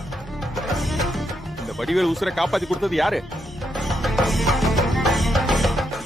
இந்த வடிவேல் உசுரை காப்பாத்தி கொடுத்தது யாரு?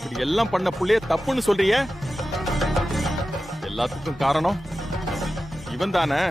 இப்படி எல்லாம் பண்ண புள்ளைய தப்புன்னு சொல்றிய? எல்லாத்துக்கும் காரணம் இவன் தானே.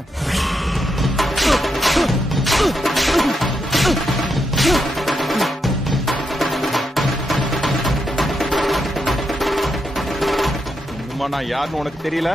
இன்னுமா நான் யாருன்னு உனக்கு தெரியல?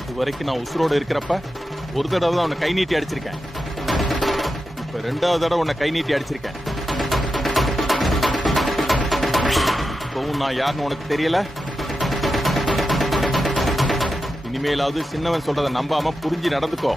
இதுவரைக்கும் நான் உசுரோட இருக்கிறப்ப ஒரு தடவை தான் உன்னை கை நீட்டி அடிச்சிருக்கேன். இப்ப ரெண்டாவது தடவை உன்னை கை நீட்டி அடிச்சிருக்கேன். இப்பவும் நான் யாருன்னு உனக்கு தெரியல? இனிமேலாவது சின்னவன் சொல்றத நம்பாம புரிஞ்சு நடந்துக்கோ.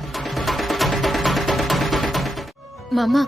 மாமா,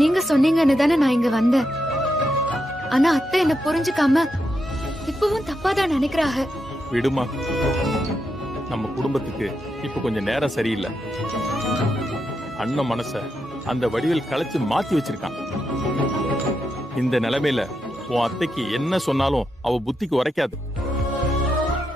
நீங்க சொன்னீங்கன்னு தானே நான் இங்க வந்தேன். ஆனா அத்தை என்ன புரிஞ்சுக்காம இப்பவும் தப்பாதான் நினைக்கிறாங்க. விடுமா, நம்ம குடும்பத்துக்கு இப்ப கொஞ்சம் நேரம் சரியில்லை. அண்ணன் மனச அந்த வடிவில் கலைச்சு மாத்தி வச்சிருக்கான். இந்த நிலைமையில உன் அத்தைக்கு என்ன சொன்னாலும் அவ புத்திக்கு உரைக்காது.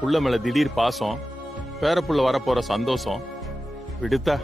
புள்ள மேல திடீர் பாசம், பேரப்புள்ள வரப்போற சந்தோஷம் விடுத்தா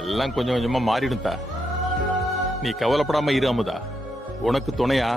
எல்லாம் கொஞ்சம் கொஞ்சமா மாறிடுத்தா. நீ கவலைப்படாம இரு அமுதா. உனக்கு துணையா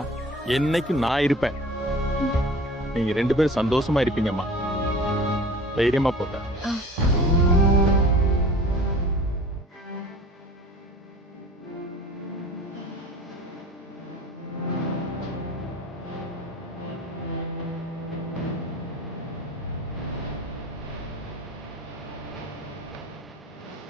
என்னைக்கும் நான் இருப்பேன். நீங்க ரெண்டு பேரும் சந்தோஷமா இருப்பீங்கம்மா. தைரியமா போட்ட.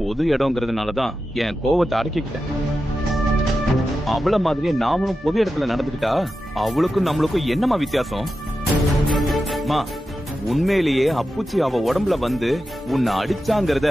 பொது இடம்ங்கிறதுனாலதான் என் கோவத்தை அடக்கிக்கிட்டேன். அவள மாதிரியே நாமளும் பொது இடத்துல நடந்துக்கிட்டா அவளுக்கும் நம்மளுக்கும் என்னமா வித்தியாசம்? உண்மையிலேயே அப்புச்சி அவ உடம்புல வந்து உன்னை அடிச்சாங்கிறத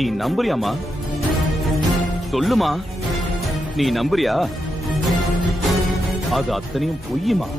நீ நம்புறியாமா? சொல்லுமா, நீ நம்புறியா? அது அத்தனையும் பொய்யுமா?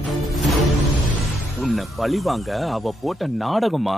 உன்னை பழிவாங்க அவ போட்ட நாடகமா?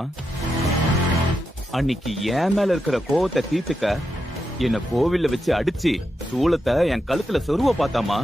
அன்னைக்கு என் மேல இருக்கிற கோவத்தை தீர்த்துக்க என்ன கோவில்ல வச்சு அடிச்சு சூளத்தை என் கழுத்துல சொருவ பார்த்தாமா.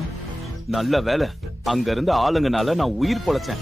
நல்ல வேலை அங்க இருந்த ஆளுங்கனால நான் உயிர் பொழைச்சேன்.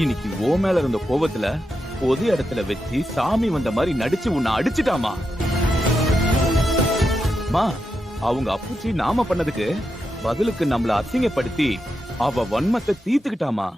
இன்னைக்கு ஓ மேல இருந்த கோவத்துல பொது இடத்துல வச்சு சாமி வந்த மாதிரி நடிச்சு உன்னை அடிச்சுட்டாமா. அவங்க அப்புச்சி நாம பண்ணதுக்கு பதிலுக்கு நம்மள அசிங்கப்படுத்தி அவ வன்மத்தை தீர்த்துக்கிட்டாமா.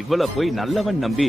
இவள போய் நல்லவன் நம்பி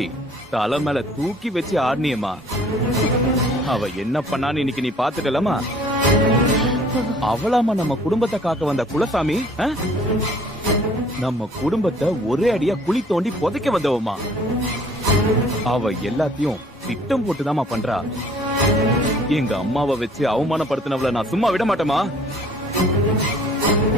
தலை மேல தூக்கி வச்சு ஆடினியம்மா. அவ என்ன பண்ணான்னு இன்னைக்கு நீ பாத்துட்டலமா. அவளாமா நம்ம குடும்பத்தை காக்க வந்த குலசாமி. நம்ம குடும்பத்தை ஒரே அடியா குழி தோண்டி புதைக்க வந்தவமா. அவ எல்லாத்தையும் திட்டம் போட்டுதாமா பண்றா. எங்க அம்மாவை வச்சு அவமானப்படுத்தினவள நான் சும்மா விட மாட்டேமா.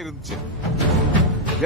இருந்துச்சு.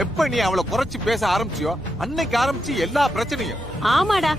எப்ப நீ அவளை குறைச்சு பேச ஆரம்பிச்சியோ அன்னைக்கு ஆரம்பிச்சு எல்லா பிரச்சனையும். ஆமாடா,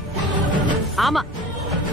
ஆமா.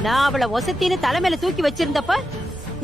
நான் அவளை ஒசத்தின்னு தலைமையில தூக்கி வச்சிருந்தப்ப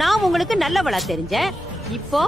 நான் உங்களுக்கு நல்லவளா தெரிஞ்சேன். இப்போ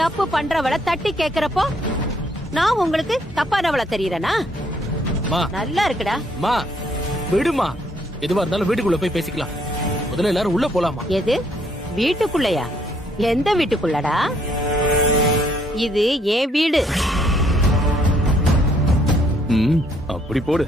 தப்பு பண்றவளை தட்டி கேக்குறப்போ நான் உங்களுக்கு தப்பானவளா தெரியறேனா? நல்லா இருக்குடா. மா விடுமா, எதுவா இருந்தாலும் வீட்டுக்குள்ள போய் பேசிக்கலாம். முதல்ல எல்லாரும் உள்ள போலாமா? எது வீட்டுக்குள்ளயா? எந்த வீட்டுக்குள்ளடா? இது என் வீடு. அப்படி போடு.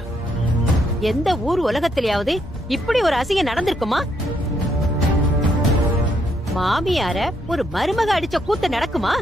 எந்த ஊர் உலகத்திலேயாவது இப்படி ஒரு அசிங்கம் நடந்திருக்குமா? மாமியார ஒரு மருமக அடிச்ச கூத்து நடக்குமா?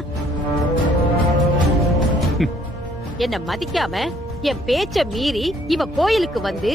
என்ன மதிக்காம என் பேச்ச மீறி இவ கோயிலுக்கு வந்து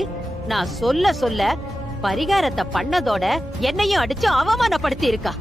நான் சொல்ல சொல்ல பரிகாரத்தை பண்ணதோட என்னையும் அடிச்சு அவமானப்படுத்தி இருக்கா.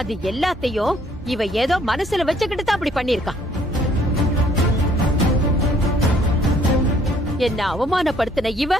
அது எல்லாத்தையும் இவ ஏதோ மனசுல வச்சுக்கிட்டு தான் அப்படி பண்ணிருக்கா. என்ன அவமானப்படுத்தின இவ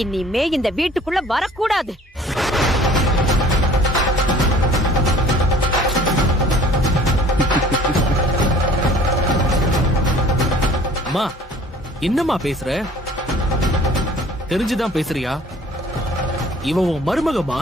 இனிமே இந்த வீட்டுக்குள்ள வரக்கூடாது. அம்மா என்னம்மா பேசுற? தெரிஞ்சுதான் பேசுறியா? இவ உன் மருமகமா?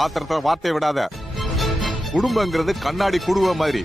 ஆத்திரத்துல வார்த்தையை விடாத. குடும்பங்கிறது கண்ணாடி குடுவ மாதிரி.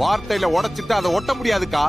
வார்த்தையில உடைச்சிட்டு அதை ஒட்ட முடியாதுக்கா.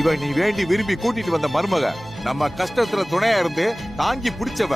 இவ நீ வேண்டி விரும்பி கூட்டிட்டு வந்த மருமக, நம்ம கஷ்டத்துல துணையா இருந்து தாங்கி பிடிச்சவ.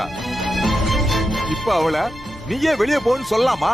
இப்ப அவளை நீயே வெளியே போன்னு சொல்லலாமா?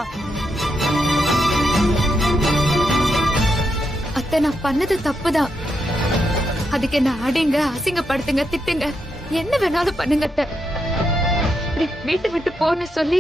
அத்தை, நான் பண்ணது தப்புதான். அதுக்கு என்ன அடிங்க, அசிங்கப்படுத்துங்க, திட்டுங்க, என்ன வேணாலும் பண்ணுங்க அத்தை. வீட்டை விட்டு போன்னு சொல்லி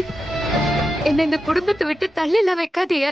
என்ன இந்த குடும்பத்தை விட்டு தள்ளிலாம் வைக்காதீங்க.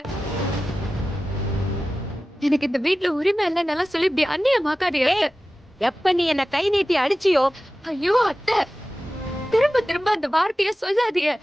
எனக்கு இந்த வீட்டுல உரிமை இல்லைன்னு சொல்லி இப்படி அந்நியமாக்காதீங்க. எப்ப நீ என்ன கை நீட்டி அடிச்சியோ? ஐயோ அத்தை, திரும்ப திரும்ப அந்த வார்த்தைய சொல்லாதீங்க.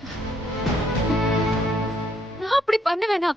நான் அப்படி பண்ணுவேனா?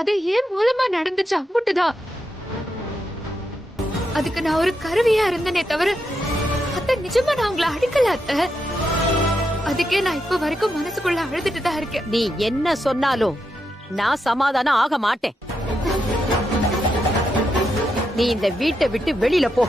அது ஏன் மூலமா நடந்துச்சு அம்புட்டுதான். அதுக்கு நான் ஒரு கருவியா இருந்தனே தவிர அத்தை, நிஜமா நான் உங்களை அடிக்கல அத்தை. அதுக்கே நான் இப்ப வரைக்கும் மனசுக்குள்ள அழுதுட்டு தான் இருக்கேன். நீ என்ன சொன்னாலும் நான் சமாதானம் ஆக மாட்டேன். நீ இந்த வீட்டை விட்டு வெளியில போ.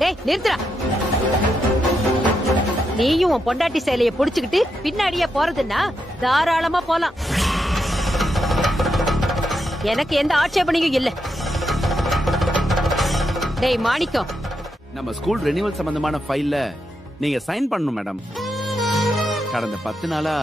டேய் நிறுத்துடா. நீயும் உன் பொண்டாட்டி சேலைய புடிச்சுக்கிட்டு பின்னாடியே போறதுன்னா தாராளமா போலாம். எனக்கு எந்த ஆட்சேபனையும் இல்ல. டேய் மாணிக்கம், நம்ம ஸ்கூல் ரெனிவல் சம்பந்தமான ஃபைல்ல நீங்க சைன் பண்ணணும் மேடம். கடந்த 10 நாளா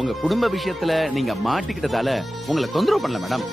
உங்க குடும்ப விஷயத்துல நீங்க மாட்டிக்கிட்டதால உங்களை தொந்தரவு பண்ணல மேடம்.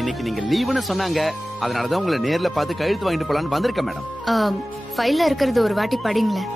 இன்னைக்கு நீங்க லீவுன்னு சொன்னாங்க, அதனாலதான் உங்களை நேர்ல பார்த்து கழுத்து வாங்கிட்டு போலான்னு வந்திருக்கேன் மேடம். ஃபைல்ல இருக்கிறது ஒரு வாட்டி படிங்களேன்.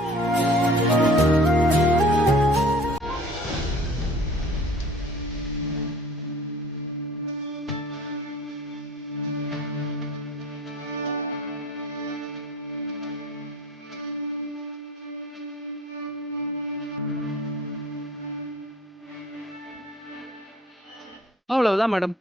அவ்வளவுதான் மேடம்.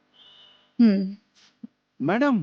மேடம்,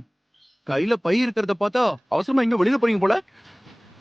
கையில பை இருக்கிறத பார்த்தா அவசரமா எங்க வெளியில போறீங்க போல.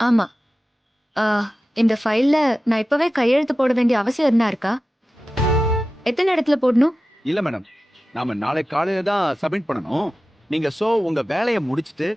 ஆமா, இந்த ஃபைல்ல நான் இப்பவே கையெழுத்து போட வேண்டிய அவசியம் என்ன இருக்கா? எத்தனை இடத்துல போடணும்? இல்ல மேடம், நாம நாளை காலையில தான் சப்மிட் பண்ணணும். நீங்க உங்க வேலையை முடிச்சிட்டு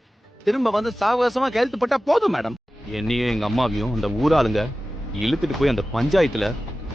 திரும்ப வந்து சாவகாசமா கையெழுத்து போட்டா போதும் மேடம். என்னையும் எங்க அம்மாவையும் அந்த ஊராளுங்க இழுத்துட்டு போய் அந்த பஞ்சாயத்துல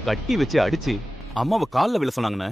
கட்டி வச்சு அடிச்சு அம்மாவை காலில் விழ சொன்னாங்கண்ணே.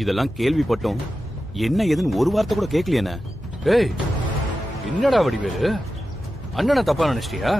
இதெல்லாம் கேள்விப்பட்டோம், என்ன ஏதுன்னு ஒரு வார்த்தை கூட கேட்கலையே. டேய், என்னடா வடிவேலு, அண்ணனை தப்பா நினைச்சிட்டியா?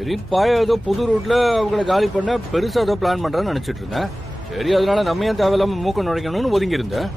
சரி பாய ஏதோ புது ரூட்ல அவங்கள காலி பண்ண பெருசா ஏதோ பிளான் பண்றான்னு நினைச்சிட்டு இருந்தேன். சரி அதனால நம்ம ஏன் தேவையில்லாம மூக்க நுழைக்கணும்னு ஒதுங்கி இருந்தேன்.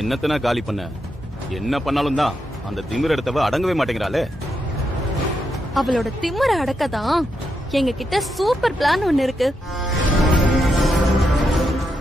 என்னத்தனா காலி பண்ண? என்ன பண்ணாலும் தான் அந்த திமிர் எடுத்தவ அடங்கவே மாட்டேங்கிறாளே. அவளோட திமிர அடக்கதான் எங்க கிட்ட சூப்பர் பிளான் ஒண்ணு இருக்கு.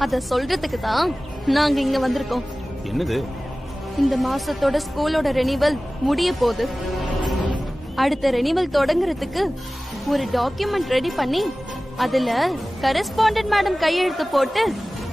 அத சொல்றதுக்கு தான் நாங்க இங்க வந்திருக்கோம். என்னது? இந்த மாசத்தோட ஸ்கூலோட ரெனிவல் முடிய போகுது. அடுத்த ரெனிவல் தொடங்குறதுக்கு ஒரு டாக்குமெண்ட் ரெடி பண்ணி அதுல கரஸ்பாண்டன்ட் மேடம் கையெழுத்து போட்டு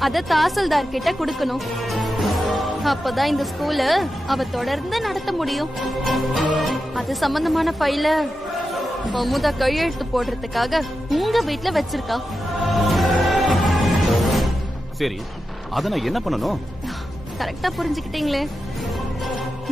அத தாசில்தார் கிட்ட கொடுக்கணும். அப்பதான் இந்த ஸ்கூல அவ தொடர்ந்து நடத்த முடியும். அது சம்பந்தமான ஃபைல அமுதா கையெழுத்து போடுறதுக்காக உங்க வீட்ல வச்சிருக்கா. சரி, அத நான் என்ன பண்ணணும்? கரெக்டா புரிஞ்சுக்கிட்டீங்களே.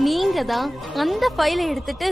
நீங்க தான் அந்த ஃபைலை எடுத்துட்டு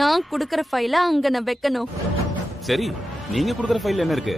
நான் குடுக்கற ஃபைல அங்க நான் வைக்கணும். சரி, நீங்க குடுக்கற ஃபைல் என்ன இருக்கு?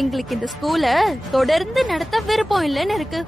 எங்களுக்கு இந்த ஸ்கூல தொடர்ந்து நடத்த விருப்பம் இல்லைன்னு இருக்கு.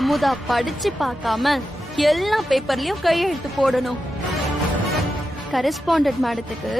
அமுதா படிச்சு பார்க்காம எல்லா பேப்பர்லயும் கையெழுத்து போடணும். கரஸ்பாண்டன்ட் மேடத்துக்கு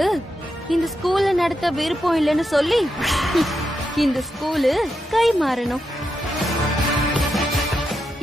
இந்த ஸ்கூல்ல நடத்த விருப்பம் இல்லைன்னு சொல்லி இந்த ஸ்கூலு கை மாறணும்.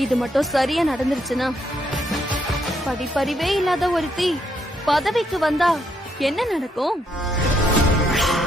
இது மட்டும் சரியா நடந்துருச்சுன்னா படிப்பறிவே இல்லாத ஒருத்தி பதவிக்கு வந்தா என்ன நடக்கும்?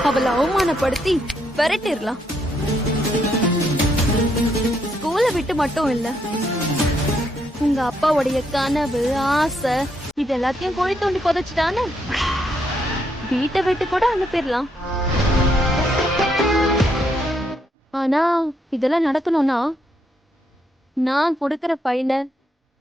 அவளை அவமானப்படுத்தி விரட்டிடலாம். ஸ்கூலை விட்டு மட்டும் இல்ல, உங்க அப்பாவுடைய கனவு ஆசை இது எல்லாத்தையும் குழி தோண்டி புதைச்சிட்டான்னு வீட்டை விட்டு கூட அனுப்பிடலாம். ஆனா இதெல்லாம் நடக்கணும்னா நான் கொடுக்கற ஃபைல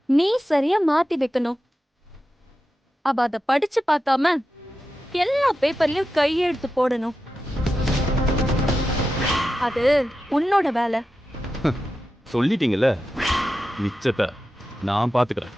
நீ சரியா மாத்தி வைக்கணும். அவ அத படிச்சு பார்க்காம எல்லா பேப்பர்லயும் கையெழுத்து போடணும். அது உன்னோட வேலை. சொல்லிட்டீங்கல்ல, மிச்சத்தை நான் பாத்துக்கிறேன்.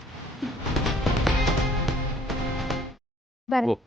ஓ,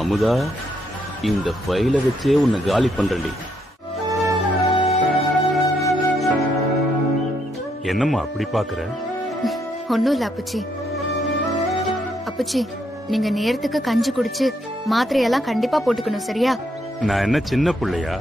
அமுதா, இந்த ஃபைல வச்சே உன்னை காலி பண்றேன்டி. என்னம்மா அப்படி பாக்குற? ஒண்ணும் இல்ல அப்புச்சி. அப்புச்சி, நீங்க நேரத்துக்கு கஞ்சி குடிச்சு மாத்திரையெல்லாம் கண்டிப்பா போட்டுக்கணும், சரியா? நான் என்ன சின்ன பிள்ளையா?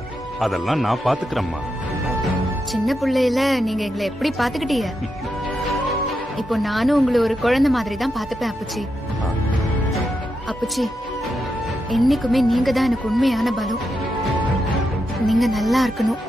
அதெல்லாம் நான் பாத்துக்கிறேம்மா. சின்ன பிள்ளையில நீங்க எங்களை எப்படி பாத்துக்கிட்டீங்க? இப்போ நானும் உங்களை ஒரு குழந்தை மாதிரி தான் பாத்துப்பேன் அப்புச்சி. அப்புச்சி, என்னைக்குமே நீங்க தான் எனக்கு உண்மையான பலம். நீங்க நல்லா இருக்கணும்.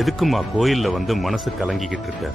எதுக்குமா கோயில்ல வந்து மனசு கலங்கிக்கிட்டு இருக்க?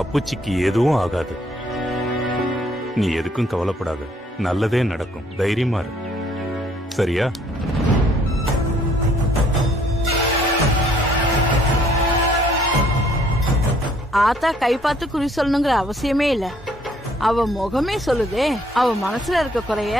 அப்புச்சிக்கு எதுவும் ஆகாது. நீ எதுக்கும் கவலைப்படாத, நல்லதே நடக்கும். தைரியமா இரு, சரியா? ஆத்தா கை பார்த்து குறி சொல்லணுங்கிற அவசியமே இல்ல. அவ முகமே சொல்லுதே அவ மனசுல இருக்க குறைய.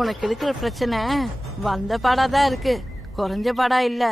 உனக்கு இருக்கிற பிரச்சனை வந்த பாடாதான் இருக்கு, குறைஞ்ச பாடா இல்ல.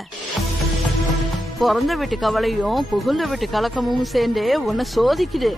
பிறந்த வீட்டு கவலையும் புகுந்த வீட்டு கலக்கமும் சேர்ந்து உன்னை சோதிக்குது.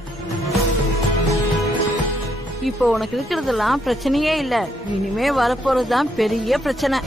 இப்போ உனக்கு இருக்கிறதெல்லாம் பிரச்சனையே இல்ல, இனிமே வரப்போறதுதான் பெரிய பிரச்சனை.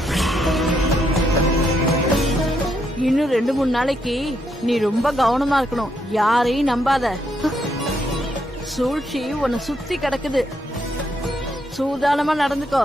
இன்னும் 2-3 நாளைக்கு நீ ரொம்ப கவனமா இருக்கணும். யாரையும் நம்பாத. சூழ்ச்சி உன்னை சுத்தி கிடக்குது, சூதானமா நடந்துக்கோ.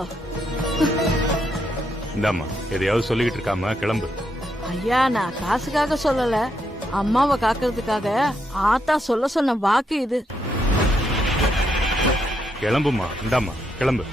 இந்தாம்மா, எதையாவது சொல்லிக்கிட்டு இருக்காம கிளம்பு. ஐயா, நான் காசுக்காக சொல்லல, அம்மாவை காக்கிறதுக்காக ஆத்தா சொல்ல சொன்ன வாக்கு இது. கிளம்புமா, இந்தாம்மா கிளம்பு.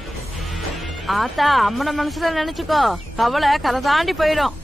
ஆத்தா அம்மன மனசுல நினைச்சுக்கோ, கவலை கரை தாண்டி போயிடும்.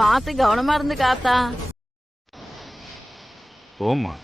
பார்த்து கவனமா இருந்து காத்தா. போமா.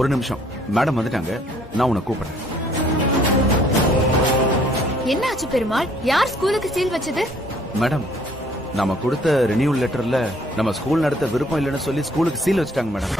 ஒரு நிமிஷம், மேடம் வந்துட்டாங்க, நான் உன்னை கூப்பிடுறேன். என்ன ஆச்சு பெருமாள்? யார் ஸ்கூலுக்கு சீல் வச்சது? மேடம், நம்ம கொடுத்த ரெனியூல் லெட்டர்ல நம்ம ஸ்கூல் நடத்த விருப்பம் இல்லைன்னு சொல்லி ஸ்கூலுக்கு சீல் வச்சுட்டாங்க மேடம்.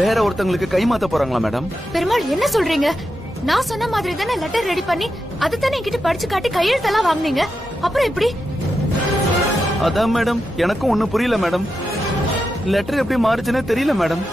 வேற ஒருத்தங்களுக்கு கைமாத்த போறாங்களா மேடம்? பெருமாள் என்ன சொல்றீங்க? நான் சொன்ன மாதிரி தானே லெட்டர் ரெடி பண்ணி அதை தானே என்கிட்ட படிச்சு காட்டி கையெழுத்தெல்லாம் வாங்குனீங்க. அப்புறம் எப்படி? அதான் மேடம், எனக்கும் ஒண்ணும் புரியல மேடம். லெட்டர் எப்படி மாறுச்சுன்னு தெரியல மேடம்.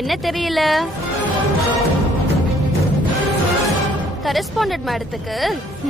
என்ன தெரியல? கரஸ்பாண்டன்ட் மேடத்துக்கு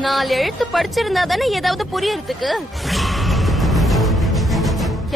4 எழுத்து படிச்சிருந்தா தானே ஏதாவது புரியறதுக்கு.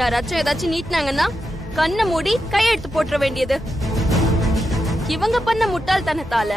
யாராச்சும் ஏதாச்சும் நீட்டினாங்கன்னா கண்ணை மூடி கையெழுத்து போட்டுற வேண்டியது. இவங்க பண்ண முட்டாள்தனத்தால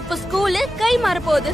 இப்ப ஸ்கூலு கை மாற போகுது.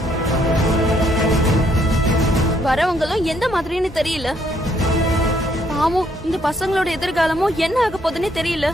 வரவங்களும் எந்த மாதிரின்னு தெரியல. பாவம், இந்த பசங்களோட எதிர்காலமும் என்ன ஆக போகுதுன்னு தெரியல.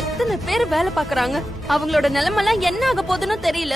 எத்தனை பேர் வேலை பாக்குறாங்க, அவங்களோட நிலைமெல்லாம் என்ன ஆக போகுதுன்னு தெரியல.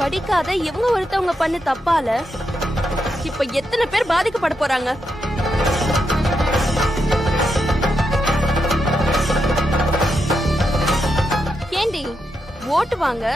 படிக்காத இவங்க ஒருத்தவங்க பண்ண தப்பால இப்ப எத்தனை பேர் பாதிக்கப்பட போறாங்க. ஏண்டி ஓட்டு வாங்க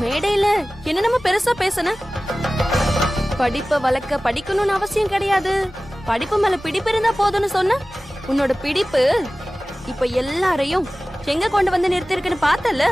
மேடையில என்ன நம்ம பெருசா பேசணும்? படிப்பை வளர்க்க படிக்கணும்னு அவசியம் கிடையாது, படிப்பு மேல பிடிப்பு இருந்தா போதும்னு சொன்ன உன்னோட பிடிப்பு இப்ப எல்லாரையும் எங்க கொண்டு வந்து நிறுத்திருக்குன்னு பார்த்தல.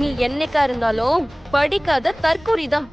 நீ என்னைக்கா இருந்தாலும் படிக்காத தற்கூரிதான்.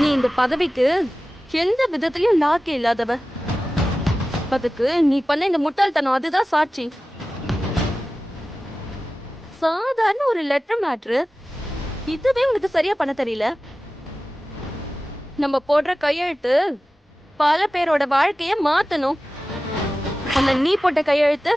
நீ இந்த பதவிக்கு எந்த விதத்திலயும் லாக்கே இல்லாதவ. அதுக்கு நீ பண்ண இந்த முட்டாள்தனம் அதுதான் சாட்சி. சாதாரண ஒரு லெட்டர் மேட்ரு, இதுவே உனக்கு சரியா பண்ண தெரியல. நம்ம போடுற கையெழுத்து பல பேரோட வாழ்க்கைய மாத்தணும். அந்த நீ போட்ட கையெழுத்து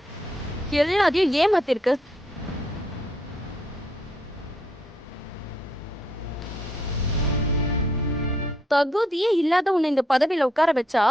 எல்லாத்தையும் ஏமாத்திருக்கு. தகுதியே இல்லாத உன்னை இந்த பதவியில உட்கார வச்சா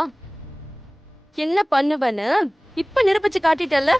என்ன பண்ணுவன்னு இப்ப நிரூபிச்சு காட்டிட்டல.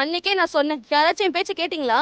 அன்னைக்கே நான் சொன்னேன், யாராச்சும் என் பேச்சு கேட்டீங்களா?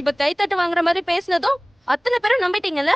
இப்ப கைத்தட்டு வாங்குற மாதிரி பேசினதும் அத்தனை பேரும் நம்பிட்டீங்கல்ல.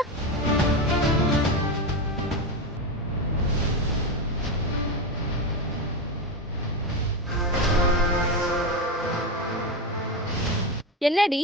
என்னடி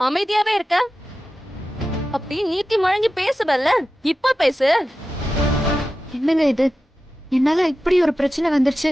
அமைதியாவே இருக்க? அப்படி நீட்டி முழங்கி பேசுவல்ல, இப்ப பேசு. என்னங்க இது? என்னால இப்படி ஒரு பிரச்சனை வந்துருச்சு.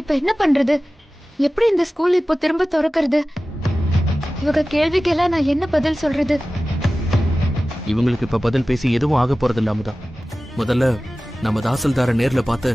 இப்ப என்ன பண்றது? எப்படி இந்த ஸ்கூல் இப்போ திரும்ப திறக்கிறது? இவங்க கேள்விக்கெல்லாம் நான் என்ன பதில் சொல்றது? இவங்களுக்கு இப்ப பதில் பேசி எதுவும் ஆக போறது இல்லாமதான். முதல்ல நம்ம தாசில்தார நேர்ல பார்த்து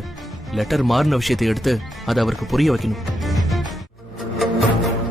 லெட்டர் மாறின விஷயத்தை எடுத்து அதை அவருக்கு புரிய வைக்கணும்.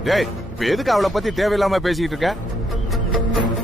டேய், இப்ப எதுக்கு அவளை பத்தி தேவையில்லாம பேசிக்கிட்டு இருக்க?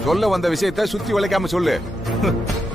சொல்ல வந்த விஷயத்தை சுத்தி வளைக்காம சொல்லு.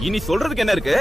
இனி சொல்றதுக்கு என்ன இருக்கு?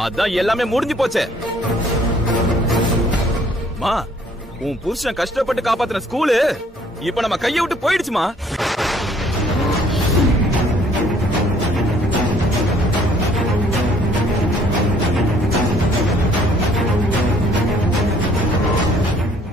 அதான் எல்லாமே முடிஞ்சு போச்சே. மா, உன் புருஷன் கஷ்டப்பட்டு காப்பாத்தின ஸ்கூலு இப்ப நம்ம கையை விட்டு போயிடுச்சுமா.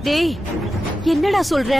டேய், என்னடா சொல்ற?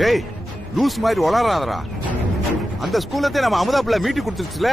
டேய், லூஸ் மாதிரி வளராதடா. அந்த ஸ்கூலத்தை நம்ம அமுதாப்புல மீட்டி கொடுத்துருச்சுல,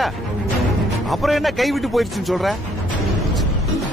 அப்புறம் என்ன கை விட்டு போயிடுச்சுன்னு சொல்ற?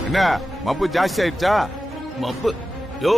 என்ன மப்பு ஜாஸ்தி ஆயிடுச்சா? மப்பு? யோ,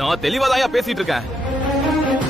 நான் தெளிவாதான் பேசிட்டு இருக்கேன்.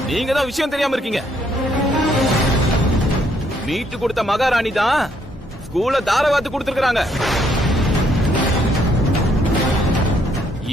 நீங்க தான் விஷயம் தெரியாம இருக்கீங்க. மீட்டு கொடுத்த மகாராணி தான் ஸ்கூல தாரவாத்து கொடுத்திருக்காங்க.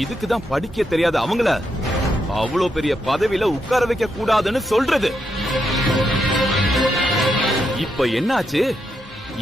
இதுக்குதான் படிக்க தெரியாத அவங்கள அவ்வளவு பெரிய பதவியில உட்கார வைக்க கூடாதுன்னு சொல்றது. இப்ப என்னாச்சு?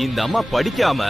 இந்த அம்மா படிக்காம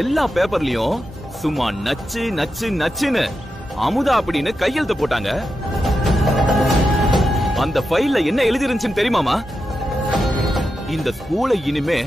எல்லா பேப்பர்லயும் சும்மா நச்சு நச்சு நச்சுன்னு அமுதா அப்படின்னு கையெழுத்து போட்டாங்க. அந்த ஃபைல்ல என்ன எழுதி இருந்துச்சுன்னு தெரியுமாமா? இந்த ஸ்கூலை இனிமே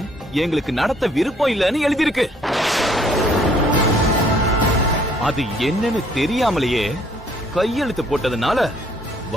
எங்களுக்கு நடத்த விருப்பம் இல்லைன்னு எழுதிருக்கு. அது என்னன்னு தெரியாமலேயே கையெழுத்து போட்டதுனால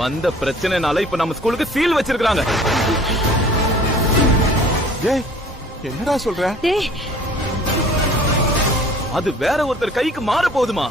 வந்த பிரச்சனைனால இப்ப நம்ம ஸ்கூலுக்கு சீல் வச்சிருக்காங்க. என்னடா சொல்ற? அது வேற ஒருத்தர் கைக்கு மாற போகுதுமா.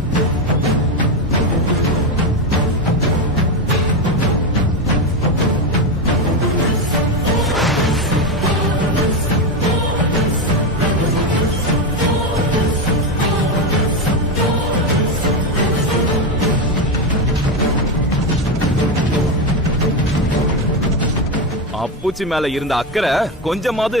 பூச்சி மேல இருந்த அக்கறை கொஞ்சமாவது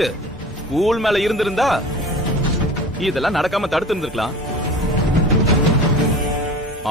ஸ்கூல் மேல இருந்திருந்தா இதெல்லாம் நடக்காம தடுத்து இருந்திருக்கலாம்.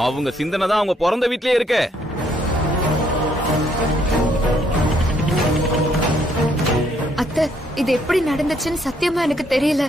அவங்க சிந்தனை தான் அவங்க பிறந்த வீட்லயே இருக்கு. அத்தை, இது எப்படி நடந்துச்சுன்னு சத்தியமா எனக்கு தெரியல.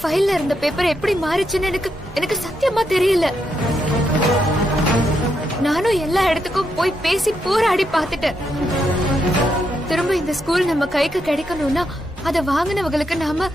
ஃபைல்ல இருந்த பேப்பர் எப்படி மாறிச்சுன்னு எனக்கு சத்தியமா தெரியல. நானும் எல்லா இடத்துக்கும் போய் பேசி போராடி பார்த்துட்டேன். திரும்ப இந்த ஸ்கூல் நம்ம கைக்கு கிடைக்கணும்னா அதை வாங்கினவங்களுக்கு நாம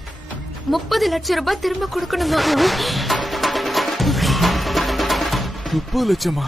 30 லட்சம் ரூபாய் திரும்ப கொடுக்கணுமா? 30 லட்சமா?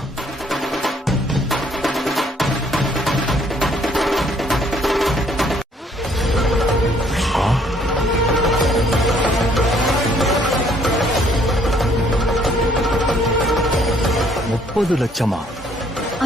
லட்சமா?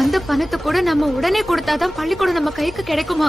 அந்த பணத்தை கூட நம்ம உடனே கொடுத்தாதான் பள்ளிக்கூடம் நம்ம கைக்கு கிடைக்குமா?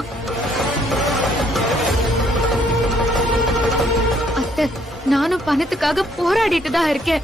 அத்தை, நானும் பணத்துக்காக போராடிட்டு தான் இருக்கேன்.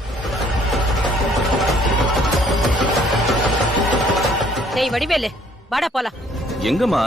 டேய் வடிவேலு, வாடா போலாம். எங்கம்மா?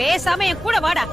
பேசாம என் கூட வாடா.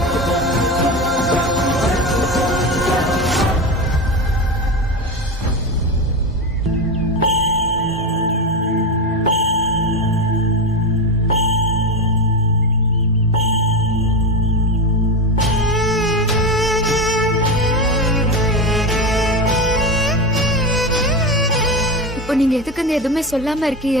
இப்போ நீங்க எதுக்குங்க எதுவுமே சொல்லாம இருக்கீங்க?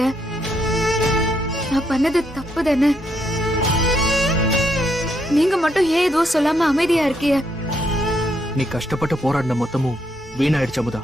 நான் பண்ணது தப்பு தானே? நீங்க மட்டும் ஏன் எதுவும் சொல்லாம அமைதியா இருக்கீங்க? நீ கஷ்டப்பட்டு போராடின மொத்தமும் வீணாயிடுச்சு அமுதா.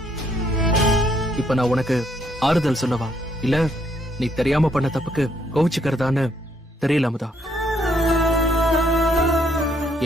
இப்ப நான் உனக்கு ஆறுதல் சொல்லவா, இல்ல நீ தெரியாம பண்ண தப்புக்கு கோவிச்சுக்கிறதான்னு தெரியல அமுதா.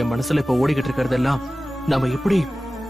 என் மனசுல இப்ப ஓடிக்கிட்டு இருக்கிறதெல்லாம் நாம எப்படி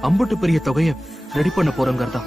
அம்புட்டு பெரிய தொகையை ரெடி பண்ண போறோங்கிறதா.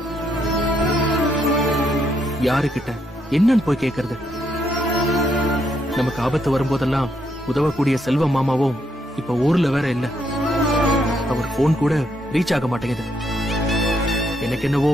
யாருக்கிட்ட என்னன்னு போய் கேக்குறது? நமக்கு ஆபத்து வரும்போதெல்லாம் உதவக்கூடிய செல்வ மாமாவும் இப்ப ஊர்ல வேற இல்ல. அவர் போன் கூட ரீச் ஆக மாட்டேங்குது. எனக்கு என்னவோ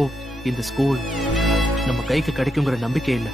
இந்த ஸ்கூல் நம்ம கைக்கு கிடைக்குங்கிற நம்பிக்கை இல்ல.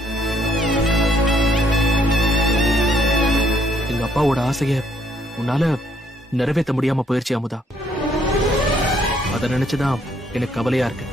எங்க அப்பாவோட ஆசைய உன்னால நிறைவேற்ற முடியாம போயிருச்சு அமுதா. அத நினைச்சுதான் எனக்கு கவலையா இருக்கு.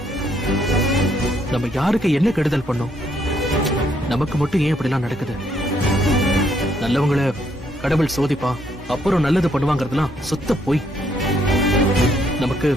நம்ம யாருக்கு என்ன கெடுதல் பண்ணோம்? நமக்கு மட்டும் ஏன் இப்படிலாம் நடக்குது? நல்லவங்கள கடவுள் சோதிப்பா, அப்புறம் நல்லது பண்ணுவாங்கிறதுலாம் சுத்த போய். நமக்கு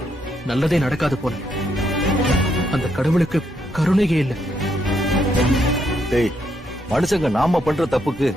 நல்லதே நடக்காது போல. அந்த கடவுளுக்கு கருணையே இல்ல. டேய், மனுஷங்க நாம பண்ற தப்புக்கு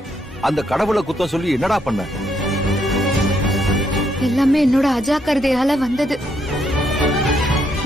அந்த கடவுளை குத்தம் சொல்லி என்னடா பண்ண? எல்லாமே என்னோட அஜாக்கிரதையால வந்தது.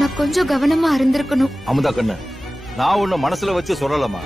நான் கொஞ்சம் கவனமா இருந்திருக்கணும். அமுதா கண்ணு, நான் உன்னை மனசுல வச்சு சொல்லலாமா?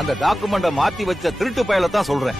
அந்த டாக்குமெண்ட மாத்தி வச்ச திருட்டு பயல தான் சொல்றேன்.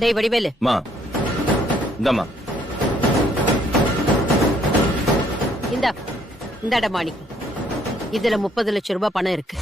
டேய் வடிவேலு, மா இந்தம்மா. இந்தாடா மாணிக்கு, இதுல 30 லட்சம் ரூபாய் பணம் இருக்கு.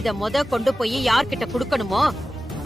இத கொண்டு போய் யார்கிட்ட குடுக்கணுமோ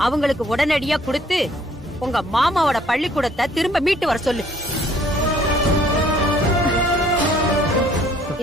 அவங்களுக்கு உடனடியா கொடுத்து உங்க மாமாவோட பள்ளிக்கூடத்தை திரும்ப மீட்டு வர சொல்லு.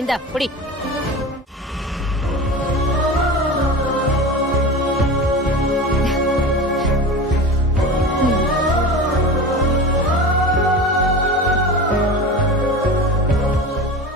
இந்தா புடி.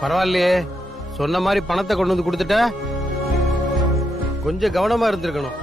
பரவாயில்லையே, சொன்ன மாதிரி பணத்தை கொண்டு வந்து கொடுத்துட்ட. கொஞ்சம் கவனமா இருந்திருக்கணும்.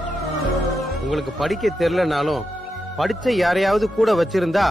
உங்களுக்கு படிக்க தெரியலனாலும் படிச்ச யாரையாவது கூட வச்சிருந்தா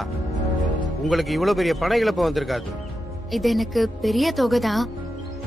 உங்களுக்கு இவ்வளவு பெரிய பண இழப்பு வந்திருக்காது. இது எனக்கு பெரிய தொகைதான்.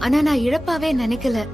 ஆனா நான் இழப்பாவே நினைக்கல.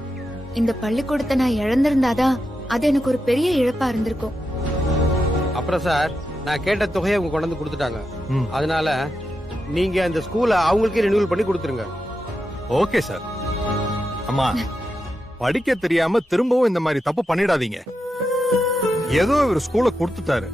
இந்த பள்ளிக்கூடத்தை நான் இழந்திருந்தாதான் அது எனக்கு ஒரு பெரிய இழப்பா இருந்திருக்கும். அப்புறம் சார், நான் கேட்ட தொகையை அவங்க கொண்டு வந்து கொடுத்துட்டாங்க. அதனால நீங்க அந்த ஸ்கூலை அவங்களுக்கே ரினியூவல் பண்ணி கொடுத்துருங்க. Okay sir. அம்மா, படிக்க தெரியாம திரும்பவும் இந்த மாதிரி தப்பு பண்ணிடாதீங்க. ஏதோ இவர் ஸ்கூலை கொடுத்துட்டாரு,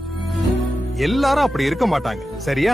எல்லாரும் அப்படி இருக்க மாட்டாங்க. சரியா?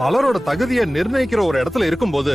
பலரோட தகுதியை நிர்ணயிக்கிற ஒரு இடத்துல இருக்கும்போது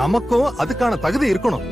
நமக்கும் அதுக்கான தகுதி இருக்கணும்.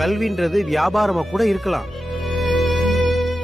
கல்வின்றது வியாபாரமா கூட இருக்கலாம்,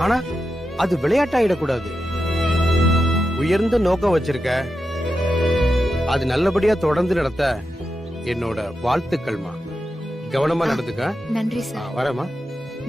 ஆனா அது விளையாட்டாயிடக்கூடாது. உயர்ந்த நோக்கம் வச்சிருக்க, அது நல்லபடியா தொடர்ந்து நடத்த என்னோட வாழ்த்துக்கள்மா. கவனமா நடந்துக்க. நன்றி சார். வரேம்மா.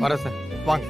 வரேன் சார். வாங்க.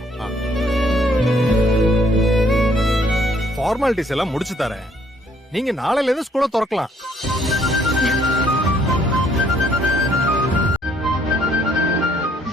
ஃபார்மாலிட்டிஸ் எல்லாம் முடிச்சு தரேன். நீங்க நாளையில இருந்து ஸ்கூலை திறக்கலாம்.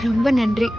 ரொம்ப நன்றி.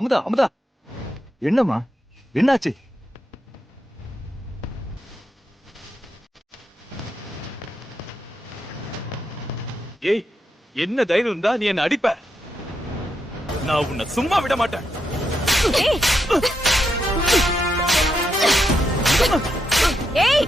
அமுதா அமுதா, என்னம்மா என்னாச்சு? ஏய், என்ன தைரியம் இருந்தா நீ என்ன அடிப்ப? நான் உன்னை சும்மா விட மாட்டேன். ஏய்,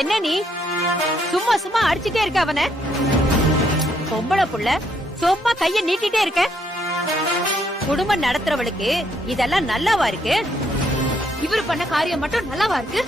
என்ன நீ சும்மா சும்மா அடிச்சுட்டே இருக்க அவனை? பொம்பளை புள்ள சும்மா கைய நீட்டிட்டே இருக்க. குடும்பம் நடத்துறவளுக்கு இதெல்லாம் நல்லாவா இருக்கு? இவரு பண்ண காரியம் மட்டும் நல்லாவா இருக்கு?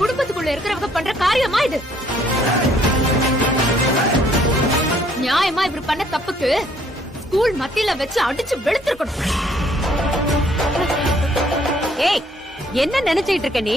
குடும்பத்துக்குள்ள இருக்கிறவங்க பண்ற காரியமா இது? நியாயமா இவர் பண்ண தப்புக்கு ஸ்கூல் மத்தியில வச்சு அடிச்சு வெளுத்திருக்கணும். ஏய், என்ன நினைச்சிட்டு இருக்க நீ?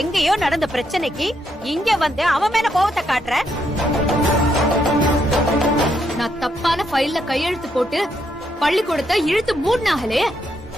எங்கேயோ நடந்த பிரச்சனைக்கு இங்க வந்து அவன் மேல கோவத்தை காட்டுற. நான் தப்பான ஃபைல்ல கையெழுத்து போட்டு பள்ளிக்கூடத்தை இழுத்து மூடினாங்களே,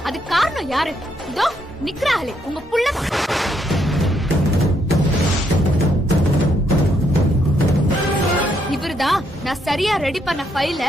அது காரணம் யாரு? இதோ நிக்கிறாங்களே உங்க புள்ளதான். இவருதான் நான் சரியா ரெடி பண்ண ஃபைல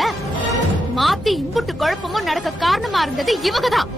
மாத்தி இம்புட்டு குழப்பமும் நடக்க காரணமா இருந்தது இவங்கதான்.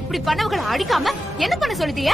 இப்படி பண்ணவங்களை அடிக்காம என்ன பண்ண சொல்லுதிய?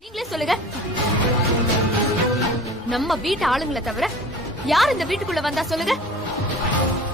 நீங்களே சொல்லுங்க. நம்ம வீட்டு ஆளுங்களை தவிர யார் இந்த வீட்டுக்குள்ள வந்தா சொல்லுங்க.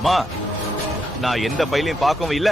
மா, நான் எந்த பையிலையும் பார்க்கவும் இல்ல,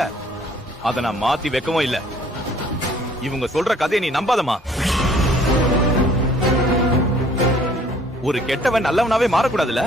அத நான் மாத்தி வைக்கவும் இல்ல. இவங்க சொல்ற கதையை நீ நம்பாதமா. ஒரு கெட்டவன் நல்லவனாவே மாறக்கூடாதுல.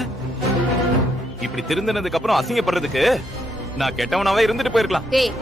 இப்படி திருந்தினதுக்கு அப்புறம் அசிங்கப்படுறதுக்கு நான் கெட்டவனாவே இருந்துட்டு போயிருக்கலாம். டேய்,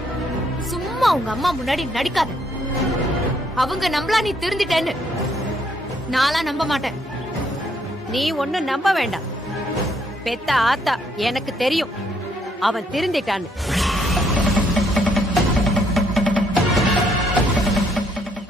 சும்மா உங்க அம்மா முன்னாடி நடிக்காத. அவங்க நம்பலா நீ திருந்திட்டேன்னு. நான்லாம் நம்ப மாட்டேன். நீ ஒண்ணும் நம்ப வேண்டாம். பெத்த ஆத்தா எனக்கு தெரியும் அவன் திருந்திட்டான்னு.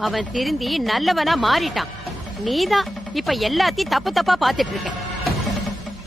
அவன் திருந்தி நல்லவனா மாறிட்டான். நீதான் இப்ப எல்லாத்தையும் தப்பு தப்பா பாத்துட்டு இருக்க.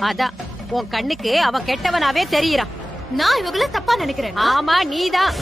அதான் உன் கண்ணுக்கு அவன் கெட்டவனாவே தெரியறான். நான் இவங்கள தப்பா நினைக்கிறேன். ஆமா, நீதான்.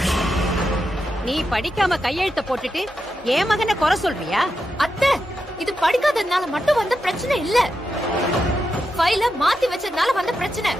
நீ படிக்காம கையெழுத்த போட்டுட்டு என் மகனை குறை சொல்றியா? அத்தை, இது படிக்காததுனால மட்டும் வந்த பிரச்சனை இல்ல, ஃபைல மாத்தி வச்சதுனால வந்த பிரச்சனை.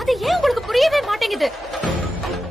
அது ஏன் உங்களுக்கு புரியவே மாட்டேங்குது?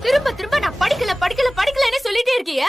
திரும்ப திரும்ப நான் படிக்கல படிக்கல படிக்கலன்னு சொல்லிட்டே இருக்கீங்க.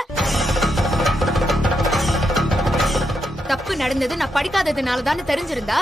தப்பு நடந்தது நான் படிக்காததுனால தான் தெரிஞ்சிருந்தா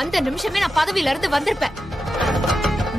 அந்த நிமிஷமே நான் பதவியில இருந்து வந்திருப்பேன்.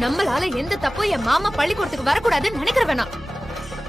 நம்மளால எந்த தப்பும் என் மாமா பள்ளிக்கூடத்துக்கு வரக்கூடாதுன்னு நினைக்கிற வேணாம்.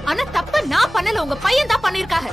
ஆனா தப்ப நான் பண்ணல, உங்க பையன் தான் பண்ணிருக்காங்க.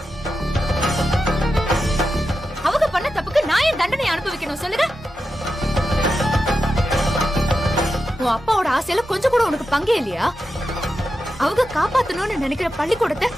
அவங்க பண்ண தப்புக்கு நான் ஏன் தண்டனை அனுபவிக்கணும் சொல்லுங்க? உன் அப்பாவோட ஆசையில கொஞ்சம் கூட உனக்கு பங்கே இல்லையா? அவங்க காப்பாத்தணும்னு நினைக்கிற பள்ளிக்கூடத்தை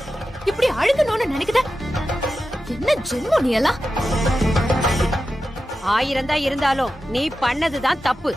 இப்படி அழுகணும்னு நினைக்கிற என்ன ஜென்மம் நீ எல்லாம்? 1000 தான் இருந்தாலும் நீ பண்ணதுதான் தப்பு.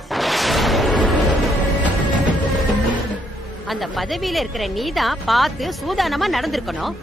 அந்த பதவியில இருக்கிற நீதான் பார்த்து சூதானமா நடந்திருக்கணும்.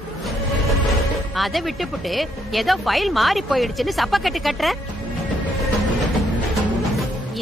அதை விட்டுப்புட்டு ஏதோ ஃபைல் மாறி போயிடுச்சுன்னு சப்பக்கட்டு கட்டுற.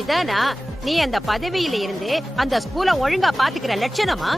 இதானா நீ அந்த பதவியில இருந்து அந்த ஸ்கூல ஒழுங்கா பாத்துக்கிற லட்சணமா?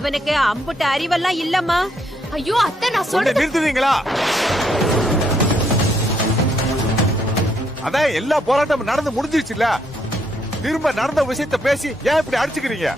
இவனுக்கு அம்புட்ட அறிவெல்லாம் இல்லம்மா. ஐயோ அத்தை, நான் சொல்ல நிறுத்துவீங்களா? அதான் எல்லா போராட்டமும் நடந்து முடிஞ்சிருச்சுல. திரும்ப நடந்த விஷயத்த பேசி ஏன் இப்படி அடிச்சுக்கிறீங்க?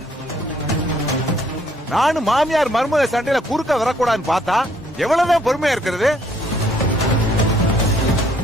நானும் மாமியார் மருமக சண்டையில குறுக்க வரக்கூடாதுன்னு பார்த்தா எவ்வளவுதான் பொறுமையா இருக்கிறது?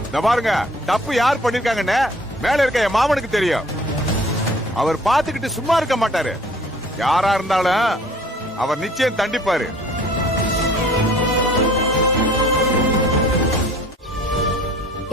இந்த பாருங்க, தப்பு யார் பண்ணிருக்காங்கன்னு மேல இருக்க என் மாமனுக்கு தெரியும். அவர் பாத்துக்கிட்டு சும்மா இருக்க மாட்டாரு. யாரா இருந்தாலும் அவர் நிச்சயம் தண்டிப்பாரு.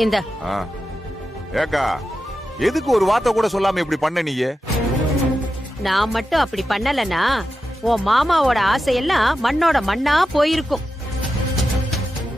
இந்த ஏக்கா, எதுக்கு ஒரு வார்த்தை கூட சொல்லாம இப்படி பண்ண நீயே? நான் மட்டும் அப்படி பண்ணலனா உன் மாமாவோட ஆசையெல்லாம் மண்ணோட மண்ணா போயிருக்கும்.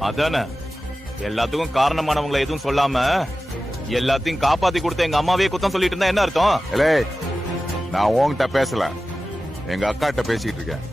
அதானே எல்லாத்துக்கும் காரணமானவங்களை எதுவும் சொல்லாம எல்லாத்தையும் காப்பாத்தி கொடுத்த எங்க அம்மாவே குத்தம் சொல்லிட்டு இருந்தா என்ன அர்த்தம்? ஏலே, நான் உன்கிட்ட பேசல, எங்க அக்காட்ட பேசிட்டு இருக்கேன்.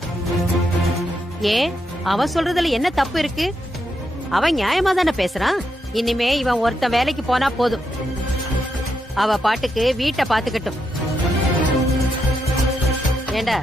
ஏன் அவன் சொல்றதுல என்ன தப்பு இருக்கு? அவன் நியாயமா தானே பேசுறான். இனிமே இவன் ஒருத்தன் வேலைக்கு போனா போதும், அவ பாட்டுக்கு வீட்டை பாத்துக்கட்டும். ஏண்டா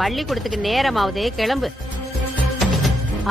பள்ளிக்கூடத்துக்கு நேரமாவது கிளம்பு.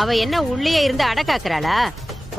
அவ என்ன உள்ளே இருந்து அடக்காக்குறாளா?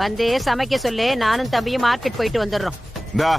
வந்து சமைக்க சொல்லு, நானும் தம்பியும் மார்க்கெட் போயிட்டு வந்துடுறோம். இந்தா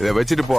இத வச்சிட்டு போ.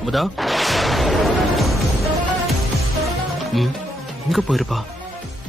அமுதா எங்க போயிருப்பா?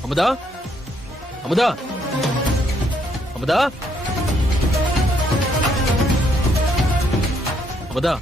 அமுதா அமுதா அமுதா அமுதா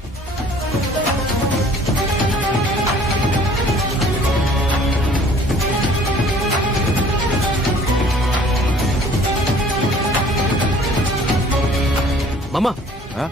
மாமா,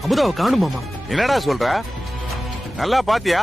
அமுதாவை காணும் மாமா. என்னடா சொல்ற? நல்லா பாத்தியா?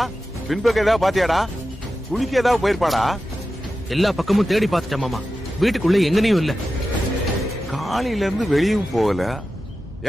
பின்பக்கம் ஏதாவது பாத்தியாடா? குளிக்க ஏதாவது போயிருப்பாடா? எல்லா பக்கமும் தேடி பார்த்துட்டேன் மாமா, வீட்டுக்குள்ள எங்கனையும் இல்ல. காலையில இருந்து வெளியும் போகல.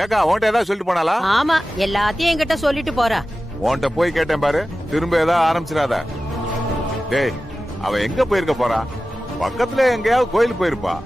ஏக்கா உன்கிட்ட ஏதாவது சொல்லிட்டு போனாலா? ஆமா, எல்லாத்தையும் என்கிட்ட சொல்லிட்டு போறா. உன்கிட்ட போய் கேட்டேன் பாரு, திரும்ப ஏதாவது ஆரம்பிச்சிடாத. டேய், அவ எங்க போயிருக்க போறா? பக்கத்துல எங்கேயாவது கோயில் போயிருப்பா.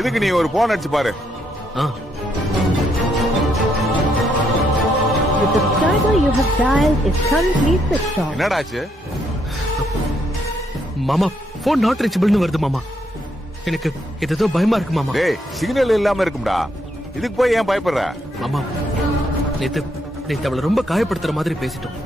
எதுக்கு நீ ஒரு போன் அடிச்சு பாரு. என்னடாச்சு மாமா? போன் நாட் ரீச்சபிள்னு வருது மாமா. எனக்கு ஏதோ பயமா இருக்கு மாமா. டேய், சிக்னல் இல்லாம இருக்கும்டா, இதுக்கு போய் ஏன் பயப்படுற? மாமா, நேத்து அவளை ரொம்ப காயப்படுத்துற மாதிரி பேசிட்டோம்.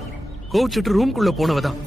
கோவிச்சுட்டு ரூம்குள்ள போனவதான்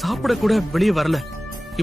சாப்பிட கூட வெளியே வரல.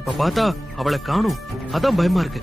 இப்ப பார்த்தா அவளை காணோம், அதான் பயமா இருக்கு.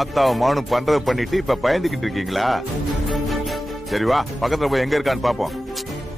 ஆத்தாவ மானும் பண்றது பண்ணிட்டு இப்ப பயந்துகிட்டு இருக்கீங்களா? சரி வா, பக்கத்துல போய் எங்க இருக்கான்னு பாப்போம்.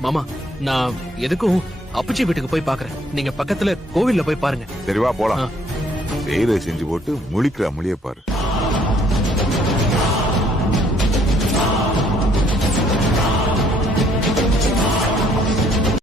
மாமா, நான் எதுக்கும் அப்பச்சி வீட்டுக்கு போய் பாக்குறேன், நீங்க பக்கத்துல கோவில்ல போய் பாருங்க. சரி வா போலாம். செய்யறதை செஞ்சு போட்டு முழிக்கிற மொழிய பாரு.